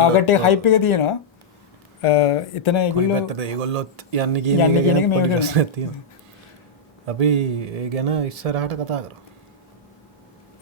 market එක hype එක තියෙනවා. එතන ඒගොල්ලොත් යන්නේ කියන එක පොඩි ප්‍රශ්නයක් තියෙනවා. අපි ඒ ගැන ඉස්සරහට කතා කරමු.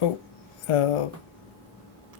ඔව්.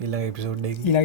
ඊළඟ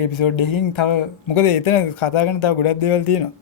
එපිසෝඩ් එකකින් තව මොකද එතන කතා කරන්න තව ගොඩක් දේවල් තියෙනවා.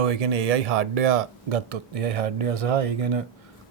ඔව් ඒ කියන්නේ AI hardware ගත්තොත් AI hardware සහ ඒ ගැන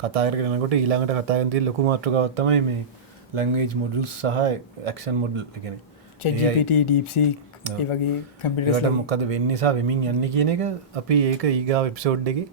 කතා කරගෙන යනකොට ඊළඟට කතා කරන තියෙන ලොකු මාතෘකාවක් තමයි මේ language models සහ action model. ඒ කියන්නේ ChatGPT, DeepSeek ඒ වගේ කම්පියුටර්ස් වලට මොකද වෙන්නේ සහ වෙමින් යන්නේ කියන එක අපි ඒක ඊගාව එපිසෝඩ් එකේ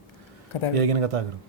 ඒ ගැන කතා කරමු.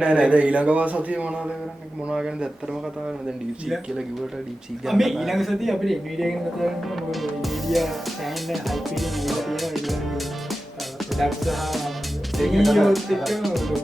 නෑ ඊළඟ සතිය මොනවද කරන්නේ? මොනවා ගැනද ඇත්තටම කතා කරන්නේ? දැන් DeepSeek කියලා කිව්වට DeepSeek ගැන මේ ඊළඟ සතිය අපිට Nvidia ගැන කතා කරන්න ඕනේ. මොකද Nvidia සෑහෙන hype එකකින් ඉඳලා තියෙනවා. ඒගොල්ලන්ගේ ප්‍රොඩක්ට්ස් සහ CEOs එක්ක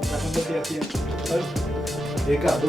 ප්‍රශ්න දෙකක් තියෙනවා. ඒක අද